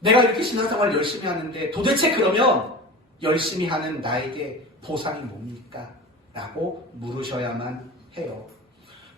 내가 이렇게 신앙생활 열심히 하는데 도대체 그러면 열심히 하는 나에게 보상이 뭡니까? 라고 물으셔야만 해요.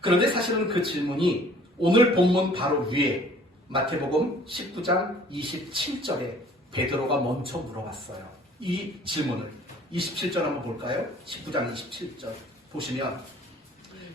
그런데 사실은 그 질문이 오늘 본문 바로 위에 마태복음 19장 27절에 베드로가 먼저 물어봤어요. 이 질문을 27절 한번 볼까요? 19장 27절 보시면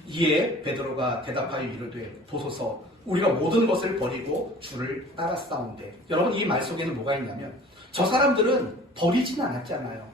이에 베드로가 대답하여 이르되 보소서 우리가 모든 것을 버리고 주를 따랐사온데. 여러분, 이 말 속에는 뭐가 있냐면 저 사람들은 버리진 않았잖아요.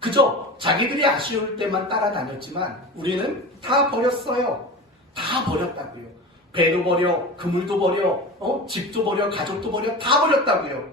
그저 자기들이 아쉬울 때만 따라다녔지만 우리는 다 버렸어요. 다 버렸다고요. 배도 버려, 그물도 버려, 집도 버려, 가족도 버려, 다 버렸다고요.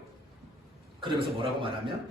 그러면서 뭐라고 말하면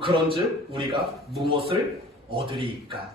그런즉 우리가 무엇을 얻으리이까?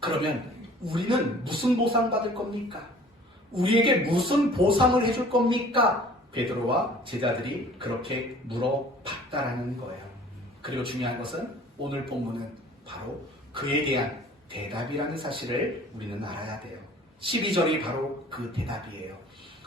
그러면 우리는 무슨 보상 받을 겁니까? 우리에게 무슨 보상을 해줄 겁니까? 베드로와 제자들이 그렇게 물어봤다라는 거예요. 그리고 중요한 것은 오늘 본문은 바로 그에 대한 대답이라는 사실을 우리는 알아야 돼요. 12절이 바로 그 대답이에요.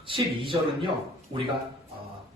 12절은요 우리가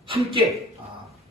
함께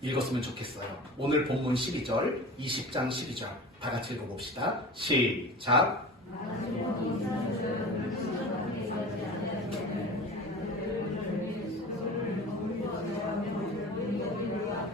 읽었으면 좋겠어요. 오늘 본문 12절, 20장 12절 다 같이 읽어봅시다. 시작.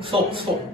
스톱.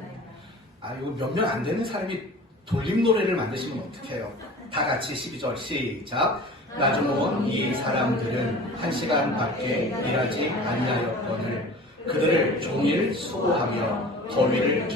이거 몇 명 안 되는 사람이 돌림 노래를 만드시면 어떡해요? 다 같이 12절 시작. 나중은 이 사람들은 1시간밖에 일하지 아니하였거늘 그들을 종일 수고하며 더위를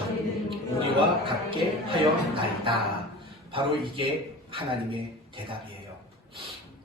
우리와 같게 하였나이다. 바로 이게 하나님의 대답이에요.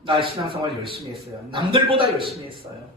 나 신앙생활 열심히 했어요. 남들보다 열심히 했어요.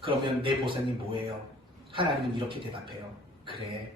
그러면 내 보상이 뭐예요? 하나님은 이렇게 대답해요. 그래,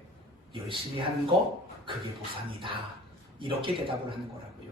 열심히 한 거 그게 보상이다. 이렇게 대답을 하는 거라고요.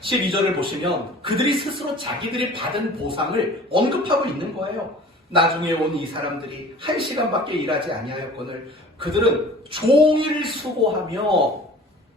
12절을 보시면 그들이 스스로 자기들이 받은 보상을 언급하고 있는 거예요. 나중에 온 이 사람들이 1시간밖에 일하지 아니하였거늘 그들은 종일 수고하며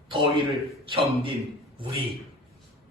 더위를 견딘 우리.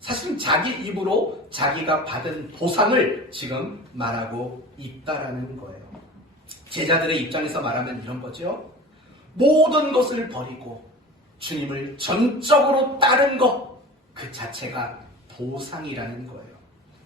사실은 자기 입으로 자기가 받은 보상을 지금 말하고 있다라는 거예요. 제자들의 입장에서 말하면 이런 거죠. 모든 것을 버리고 주님을 전적으로 따른 것 그 자체가 보상이라는 거예요.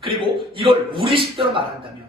그리고 이걸 우리식대로 말한다면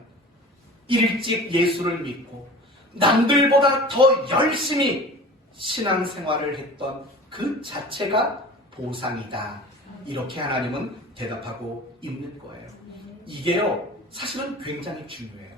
일찍 예수를 믿고 남들보다 더 열심히 신앙생활을 했던 그 자체가 보상이다. 이렇게 하나님은 대답하고 있는 거예요. 이게요 사실은 굉장히 중요해요.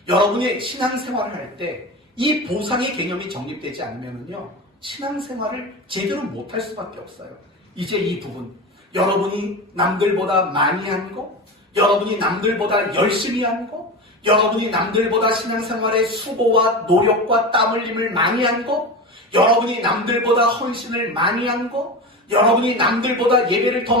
여러분이 신앙생활을 할 때 이 보상의 개념이 정립되지 않으면요 신앙생활을 제대로 못할 수밖에 없어요. 이제 이 부분, 여러분이 남들보다 많이 한 거, 여러분이 남들보다 열심히 한 거, 여러분이 남들보다 신앙생활에 수고와 노력과 땀 흘림을 많이 한 거, 여러분이 남들보다 헌신을 많이 한 거, 여러분이 남들보다 예배를 더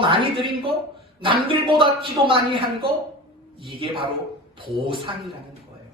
많이 드린 거, 남들보다 기도 많이 한 거, 이게 바로 보상이라는 거예요.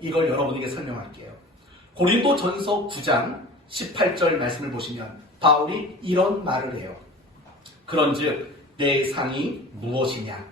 이걸 여러분에게 설명할게요. 고린도전서 9장 18절 말씀을 보시면 바울이 이런 말을 해요. 그런즉 내 상이 무엇이냐?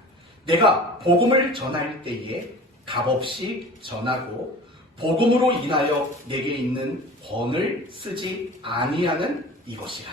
내가 복음을 전할 때에 값없이 전하고 복음으로 인하여 내게 있는 권을 쓰지 아니하는 이것이라.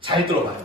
잘 들어봐요.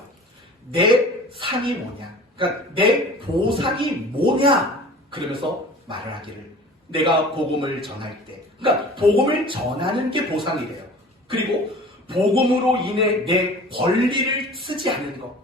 내 상이 뭐냐? 그러니까 내 보상이 뭐냐? 그러면서 말을 하기를 내가 복음을 전할 때, 그러니까 복음을 전하는 게 보상이래요. 그리고 복음으로 인해 내 권리를 쓰지 않는 것,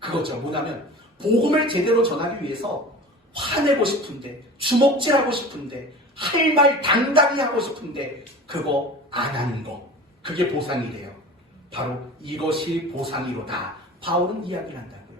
그거죠. 뭐냐면 복음을 제대로 전하기 위해서 화내고 싶은데, 주먹질하고 싶은데, 할 말 당당히 하고 싶은데 그거 안 하는 거, 그게 보상이래요. 바로 이것이 보상이로다. 바울은 이야기를 한다고요.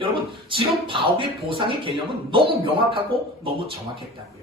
여러분, 지금 바울의 보상의 개념은 너무 명확하고 너무 정확했다고요.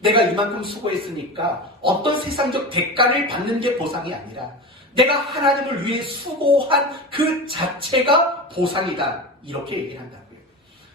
내가 이만큼 수고했으니까 어떤 세상적 대가를 받는 게 보상이 아니라 내가 하나님을 위해 수고한 그 자체가 보상이다. 이렇게 얘기를 한다고요.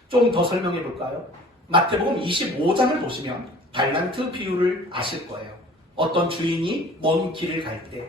좀 더 설명해 볼까요? 마태복음 25장을 보시면 달란트 비유를 아실 거예요. 어떤 주인이 먼 길을 갈 때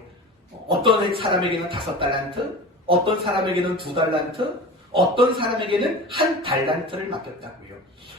어떤 사람에게는 5달란트, 어떤 사람에게는 2달란트, 어떤 사람에게는 1달란트를 맡겼다고요.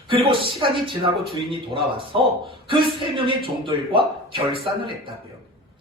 그리고 시간이 지나고 주인이 돌아와서 그 3명의 종들과 결산을 했다고요.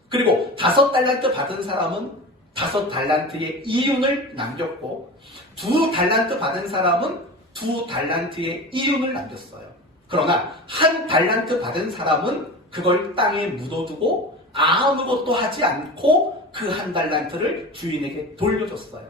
그리고 5달란트 받은 사람은 5달란트의 이윤을 남겼고 2달란트 받은 사람은 2달란트의 이윤을 남겼어요. 그러나 1달란트 받은 사람은 그걸 땅에 묻어두고 아무것도 하지 않고 그 1달란트를 주인에게 돌려줬어요.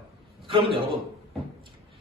그러면 여러분,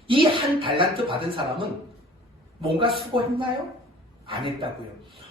이 1달란트 받은 사람은 뭔가 수고했나요? 안 했다고요.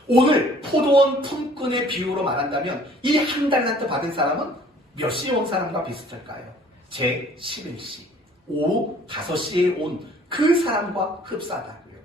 오늘 포도원 품꾼의 비유로 말한다면 이 한 달란트 받은 사람은 몇 시에 온 사람과 비슷할까요? 제 11시, 오후 5시에 온 그 사람과 흡사하다고요.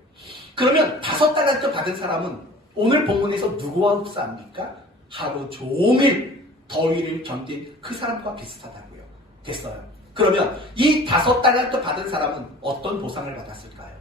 그러면 5달란트 받은 사람은 오늘 본문에서 누구와 흡사합니까? 하루 종일 더위를 견딘 그 사람과 비슷하다고요. 됐어요. 그러면 이 5달란트 받은 사람은 어떤 보상을 받았을까요?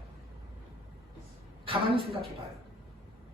가만히 생각해봐요.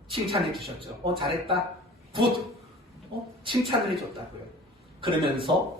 칭찬해 주셨죠. 잘했다. 굿. 칭찬을 해줬다고요. 그러면서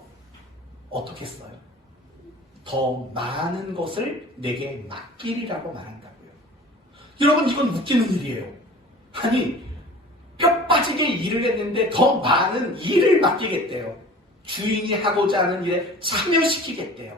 어떻게 했어요? 더 많은 것을 내게 맡기리라고 말한다고요. 여러분, 이건 웃기는 일이에요. 아니, 뼈 빠지게 일을 했는데 더 많은 일을 맡기겠대요. 주인이 하고자 하는 일에 참여시키겠대요.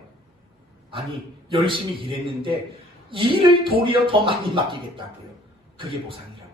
아니, 열심히 일했는데 일을 도리어 더 많이 맡기겠다고요. 그게 보상이라고요.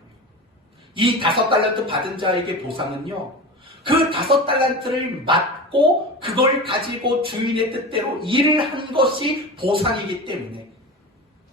이 5달란트 받은 자에게 보상은요, 그 5달란트를 맡고 그걸 가지고 주인의 뜻대로 일을 한 것이 보상이기 때문에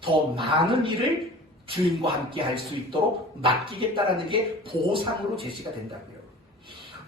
더 많은 일을 주인과 함께 할 수 있도록 맡기겠다라는 게 보상으로 제시가 된다고요.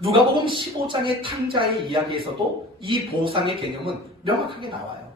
누가복음 15장의 탕자의 이야기에서도 이 보상의 개념은 명확하게 나와요.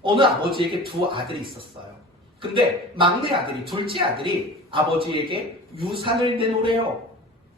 어느 아버지에게 2 아들이 있었어요. 근데 막내 아들이, 둘째 아들이 아버지에게 유산을 내놓으래요.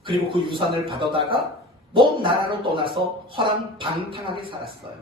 그리고 그 유산을 받아다가 먼 나라로 떠나서 허랑방탕하게 살았어요.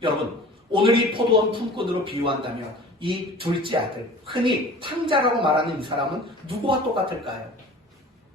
여러분, 오늘 이 포도원 품꾼으로 비유한다면 이 둘째 아들, 흔히 탕자라고 말하는 이 사람은 누구와 똑같을까요?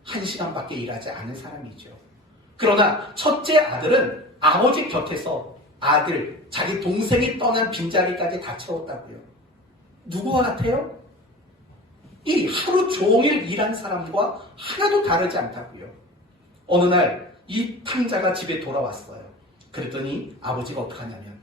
1시간밖에 일하지 않은 사람이죠. 그러나 첫째 아들은 아버지 곁에서 아들, 자기 동생이 떠난 빈자리까지 다 채웠다고요. 누구와 같아요? 이 하루 종일 일한 사람과 하나도 다르지 않다고요. 어느 날 이 탕자가 집에 돌아왔어요. 그랬더니 아버지가 어떡하냐면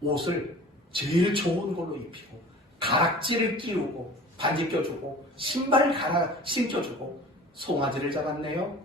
옷을 제일 좋은 걸로 입히고 가락지를 끼우고 반지 껴주고 신발 갈아 신겨주고 송아지를 잡았네요.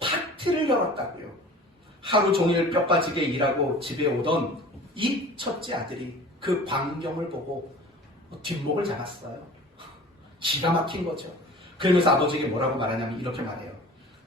파티를 열었다고요. 하루 종일 뼈 빠지게 일하고 집에 오던 이 첫째 아들이 그 광경을 보고 뒷목을 잡았어요. 기가 막힌 거죠. 그러면서 아버지에게 뭐라고 말하냐면 이렇게 말해요.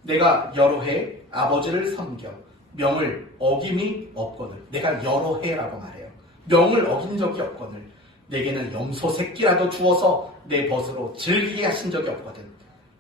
내가 여러 해 아버지를 섬겨 명을 어김이 없거늘, 내가 여러 해라고 말해요. 명을 어긴 적이 없거늘 내게는 염소 새끼라도 주어서 내 벗으로 즐기게 하신 적이 없거든.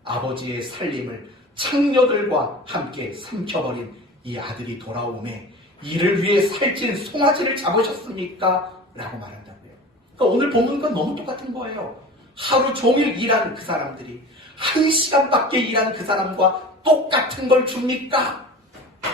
아버지의 살림을 창녀들과 함께 삼켜버린 이 아들이 돌아오매 이를 위해 살찐 송아지를 잡으셨습니까? 라고 말한다고요. 그러니까 오늘 본문과 너무 똑같은 거예요. 하루 종일 일한 그 사람들이 1시간밖에 일한 그 사람과 똑같은 걸 줍니까?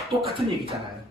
똑같은 얘기잖아요.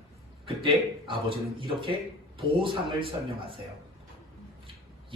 그때 아버지는 이렇게 보상을 설명하세요.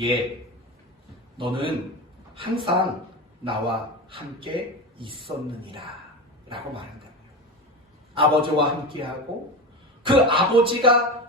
예, 너는 항상 나와 함께 있었느니라 라고 말한다고요. 아버지와 함께하고 그 아버지가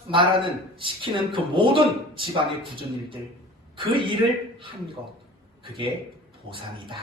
시키는 그 모든 집안의 굳은 일들, 그 일을 한 것, 그게 보상이다.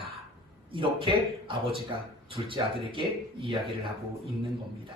이렇게 아버지가 둘째 아들에게 이야기를 하고 있는 겁니다.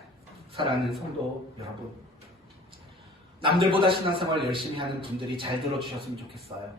사랑하는 성도 여러분, 남들보다 신앙생활 열심히 하는 분들이 잘 들어주셨으면 좋겠어요.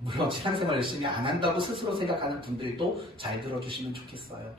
물론 신앙생활 열심히 안 한다고 스스로 생각하는 분들도 잘 들어주시면 좋겠어요.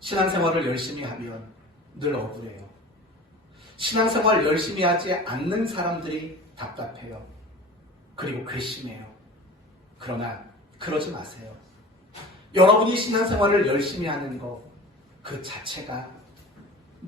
신앙생활을 열심히 하면 늘 억울해요. 신앙생활 열심히 하지 않는 사람들이 답답해요. 그리고 괘씸해요. 그러나 그러지 마세요. 여러분이 신앙생활을 열심히 하는 것 그 자체가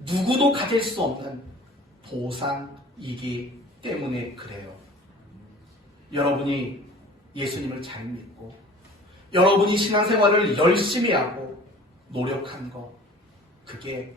누구도 가질 수 없는 보상이기 때문에 그래요. 여러분이 예수님을 잘 믿고 여러분이 신앙생활을 열심히 하고 노력한 것, 그게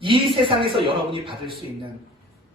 이 세상에서 여러분이 받을 수 있는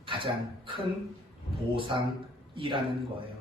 가장 큰 보상이라는 거예요.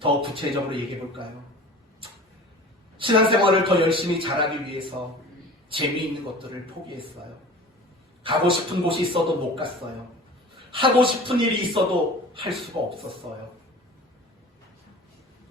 더 구체적으로 얘기해 볼까요? 신앙생활을 더 열심히 잘하기 위해서 재미있는 것들을 포기했어요. 가고 싶은 곳이 있어도 못 갔어요. 하고 싶은 일이 있어도 할 수가 없었어요.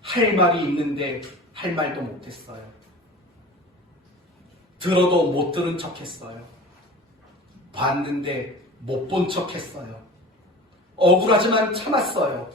할 말이 있는데 할 말도 못했어요. 들어도 못 들은 척했어요. 봤는데 못 본 척했어요. 억울하지만 참았어요.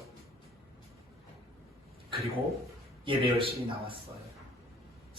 그리고 예배 열심히 나왔어요.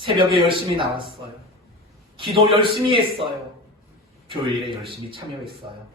새벽에 열심히 나왔어요. 기도 열심히 했어요. 교회에 열심히 참여했어요.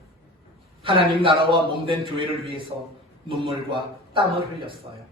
하나님 나라와 몸된 교회를 위해서 눈물과 땀을 흘렸어요.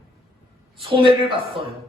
손해를 봤어요.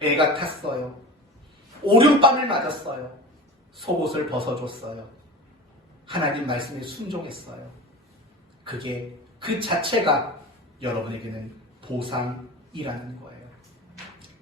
애가 탔어요. 오른밤을 맞았어요. 속옷을 벗어줬어요. 하나님 말씀에 순종했어요. 그게 그 자체가 여러분에게는 보상이라는 거예요.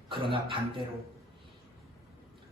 그러나 반대로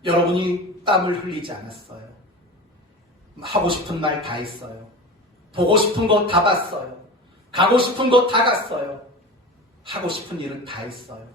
여러분이 땀을 흘리지 않았어요. 하고 싶은 말 다 했어요. 보고 싶은 거 다 봤어요. 가고 싶은 거 다 갔어요. 하고 싶은 일은 다 했어요.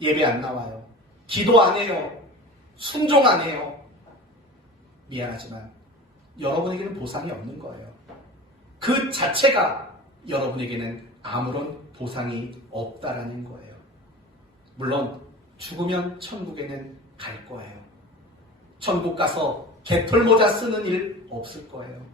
예배 안 나와요. 기도 안 해요. 순종 안 해요. 미안하지만 여러분에게는 보상이 없는 거예요. 그 자체가 여러분에게는 아무런 보상이 없다라는 거예요. 물론 죽으면 천국에는 갈 거예요. 천국 가서 개털모자 쓰는 일 없을 거예요.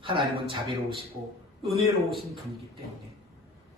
하나님은 자비로우시고 은혜로우신 분이기 때문에.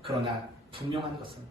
그러나 분명한 것은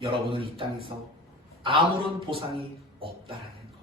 여러분은 이 땅에서 아무런 보상이 없다라는 것.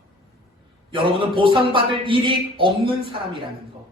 여러분은 보상받을 일이 없는 사람이라는 것.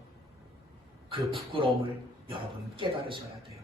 그 부끄러움을 여러분은 깨달으셔야 돼요.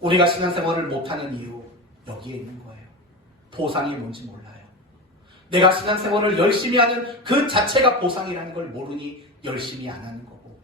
우리가 신앙생활을 못하는 이유 여기에 있는 거예요. 보상이 뭔지 몰라요. 내가 신앙생활을 열심히 하는 그 자체가 보상이라는 걸 모르니 열심히 안 하는 거고,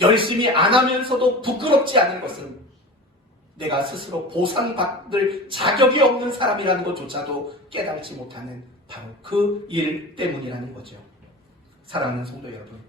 열심히 안 하면서도 부끄럽지 않은 것은 내가 스스로 보상받을 자격이 없는 사람이라는 것조차도 깨달지 못하는 바로 그 일 때문이라는 거죠. 사랑하는 성도 여러분,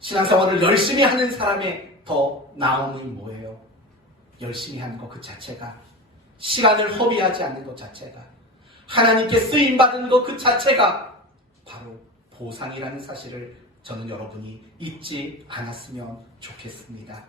신앙생활을 열심히 하는 사람의 더 나음이 뭐예요? 열심히 하는 것 그 자체가, 시간을 허비하지 않는 것 자체가, 하나님께 쓰임받은 것 그 자체가 바로 보상이라는 사실을 저는 여러분이 잊지 않았으면 좋겠습니다.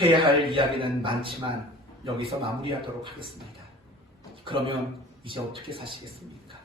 해야 할 이야기는 많지만 여기서 마무리하도록 하겠습니다. 그러면 이제 어떻게 사시겠습니까?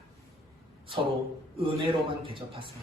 서로 은혜로만 대접하세요.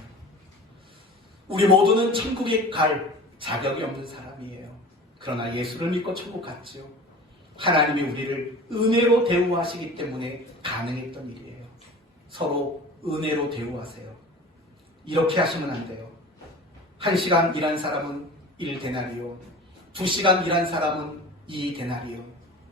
우리 모두는 천국에 갈 자격이 없는 사람이에요. 그러나 예수를 믿고 천국 갔지요. 하나님이 우리를 은혜로 대우하시기 때문에 가능했던 일이에요. 서로 은혜로 대우하세요. 이렇게 하시면 안 돼요. 1시간 일한 사람은 1데나리온, 2시간 일한 사람은 2데나리온.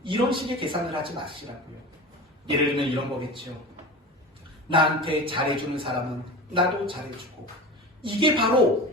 이런 식의 계산을 하지 마시라고요. 예를 들면 이런 거겠죠. 나한테 잘해주는 사람은 나도 잘해주고. 이게 바로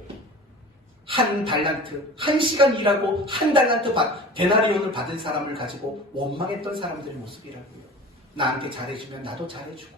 1달란트, 1시간 일하고 1달란트 데나리온을 받은 사람을 가지고 원망했던 사람들의 모습이라고요. 나한테 잘해주면 나도 잘해주고,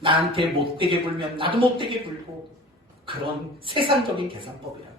나한테 못되게 굴면 나도 못되게 굴고, 그런 세상적인 계산법이라고요.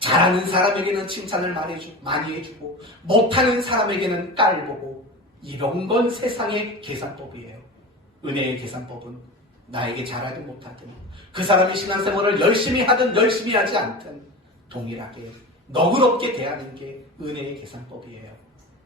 잘하는 사람에게는 칭찬을 많이 해주고, 못하는 사람에게는 깔보고, 이런 건 세상의 계산법이에요. 은혜의 계산법은 나에게 잘하든 못하든, 그 사람이 신앙생활을 열심히 하든 열심히 하지 않든 동일하게 너그럽게 대하는 게 은혜의 계산법이에요.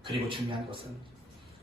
그리고 중요한 것은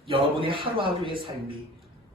여러분의 하루하루의 삶이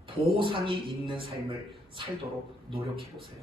보상이 있는 삶을 살도록 노력해보세요.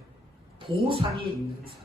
보상이 있는 삶.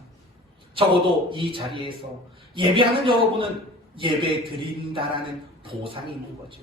적어도 이 자리에서 예배하는 여러분은 예배 드린다라는 보상이 있는 거죠.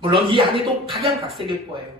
물론 이 안에도 각양각색일 거예요.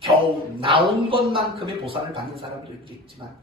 겨우 나온 것만큼의 보상을 받는 사람들도 있지만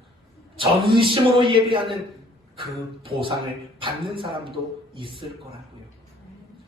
전심으로 예배하는 그 보상을 받는 사람도 있을 거라고요.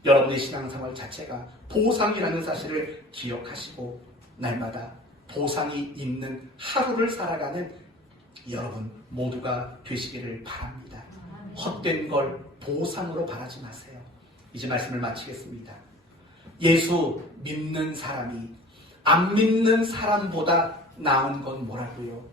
여러분의 신앙생활 자체가 보상이라는 사실을 기억하시고 날마다 보상이 있는 하루를 살아가는 여러분 모두가 되시기를 바랍니다. 헛된 걸 보상으로 바라지 마세요. 이제 말씀을 마치겠습니다. 예수 믿는 사람이 안 믿는 사람보다 나은 건 뭐라고요?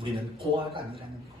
우리는 고아가 아니라는 거.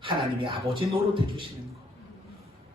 하나님의 아버지 노릇해 주시는 거.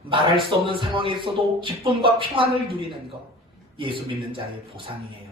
말할 수 없는 상황에서도 기쁨과 평안을 누리는 거. 예수 믿는 자의 보상이에요.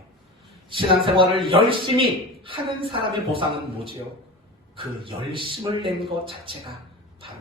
신앙생활을 열심히 하는 사람의 보상은 뭐지요? 그 열심을 낸 것 자체가 바로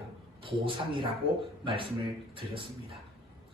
보상이라고 말씀을 드렸습니다.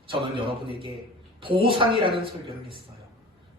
저는 여러분에게 보상이라는 설교를 했어요.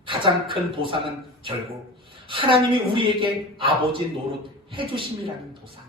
가장 큰 보상은 결국 하나님이 우리에게 아버지 노릇 해주심이라는 보상.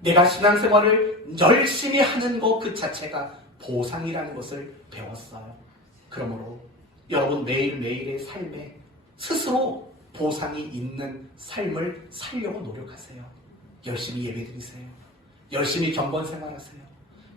내가 신앙생활을 열심히 하는 것 그 자체가 보상이라는 것을 배웠어요. 그러므로 여러분 매일매일의 삶에 스스로 보상이 있는 삶을 살려고 노력하세요. 열심히 예배드리세요. 열심히 경건 생활하세요.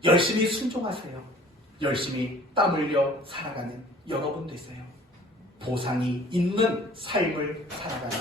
열심히 순종하세요. 열심히 땀 흘려 살아가는 여러분 되세요. 보상이 있는 삶을 살아가는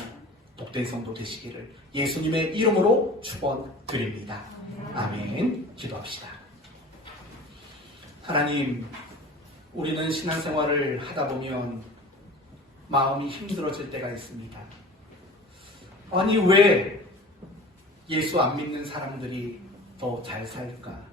복된 성도 되시기를 예수님의 이름으로 축원드립니다. 아멘. 기도합시다. 하나님, 우리는 신앙생활을 하다 보면 마음이 힘들어질 때가 있습니다. 아니, 왜 예수 안 믿는 사람들이 더 잘 살까?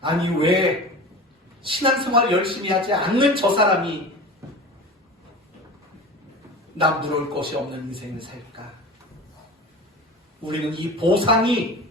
아니, 왜 신앙생활을 열심히 하지 않는 저 사람이 나 물을 것이 없는 인생을 살까? 우리는 이 보상이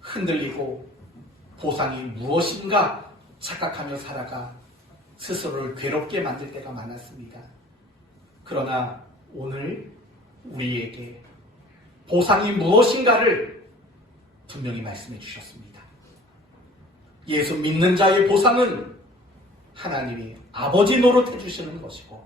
흔들리고 보상이 무엇인가 착각하며 살아가 스스로를 괴롭게 만들 때가 많았습니다. 그러나 오늘 우리에게 보상이 무엇인가를 분명히 말씀해 주셨습니다. 예수 믿는 자의 보상은 하나님이 아버지 노릇해 주시는 것이고,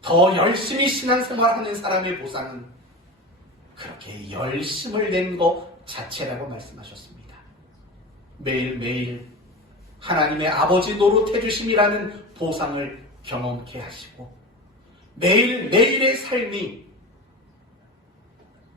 더 열심히 신앙생활하는 사람의 보상은 그렇게 열심을 낸 것 자체라고 말씀하셨습니다. 매일매일 하나님의 아버지 노릇해 주심이라는 보상을 경험케 하시고, 매일매일의 삶이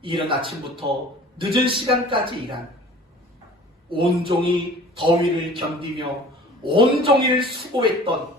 이른 아침부터 늦은 시간까지 일한 온종일 더위를 견디며 온종일 수고했던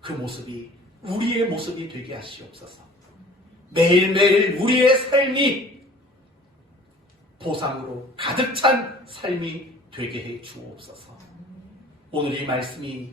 그 모습이 우리의 모습이 되게 하시옵소서. 매일매일 우리의 삶이 보상으로 가득 찬 삶이 되게 해 주옵소서. 오늘 이 말씀이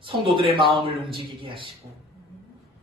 성도들의 마음을 움직이게 하시고,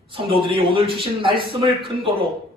성도들이 오늘 주신 말씀을 근거로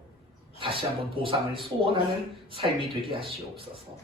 다시 한번 보상을 소원하는 삶이 되게 하시옵소서.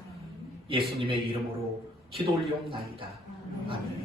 예수님의 이름으로 기도 올리옵나이다. 아멘.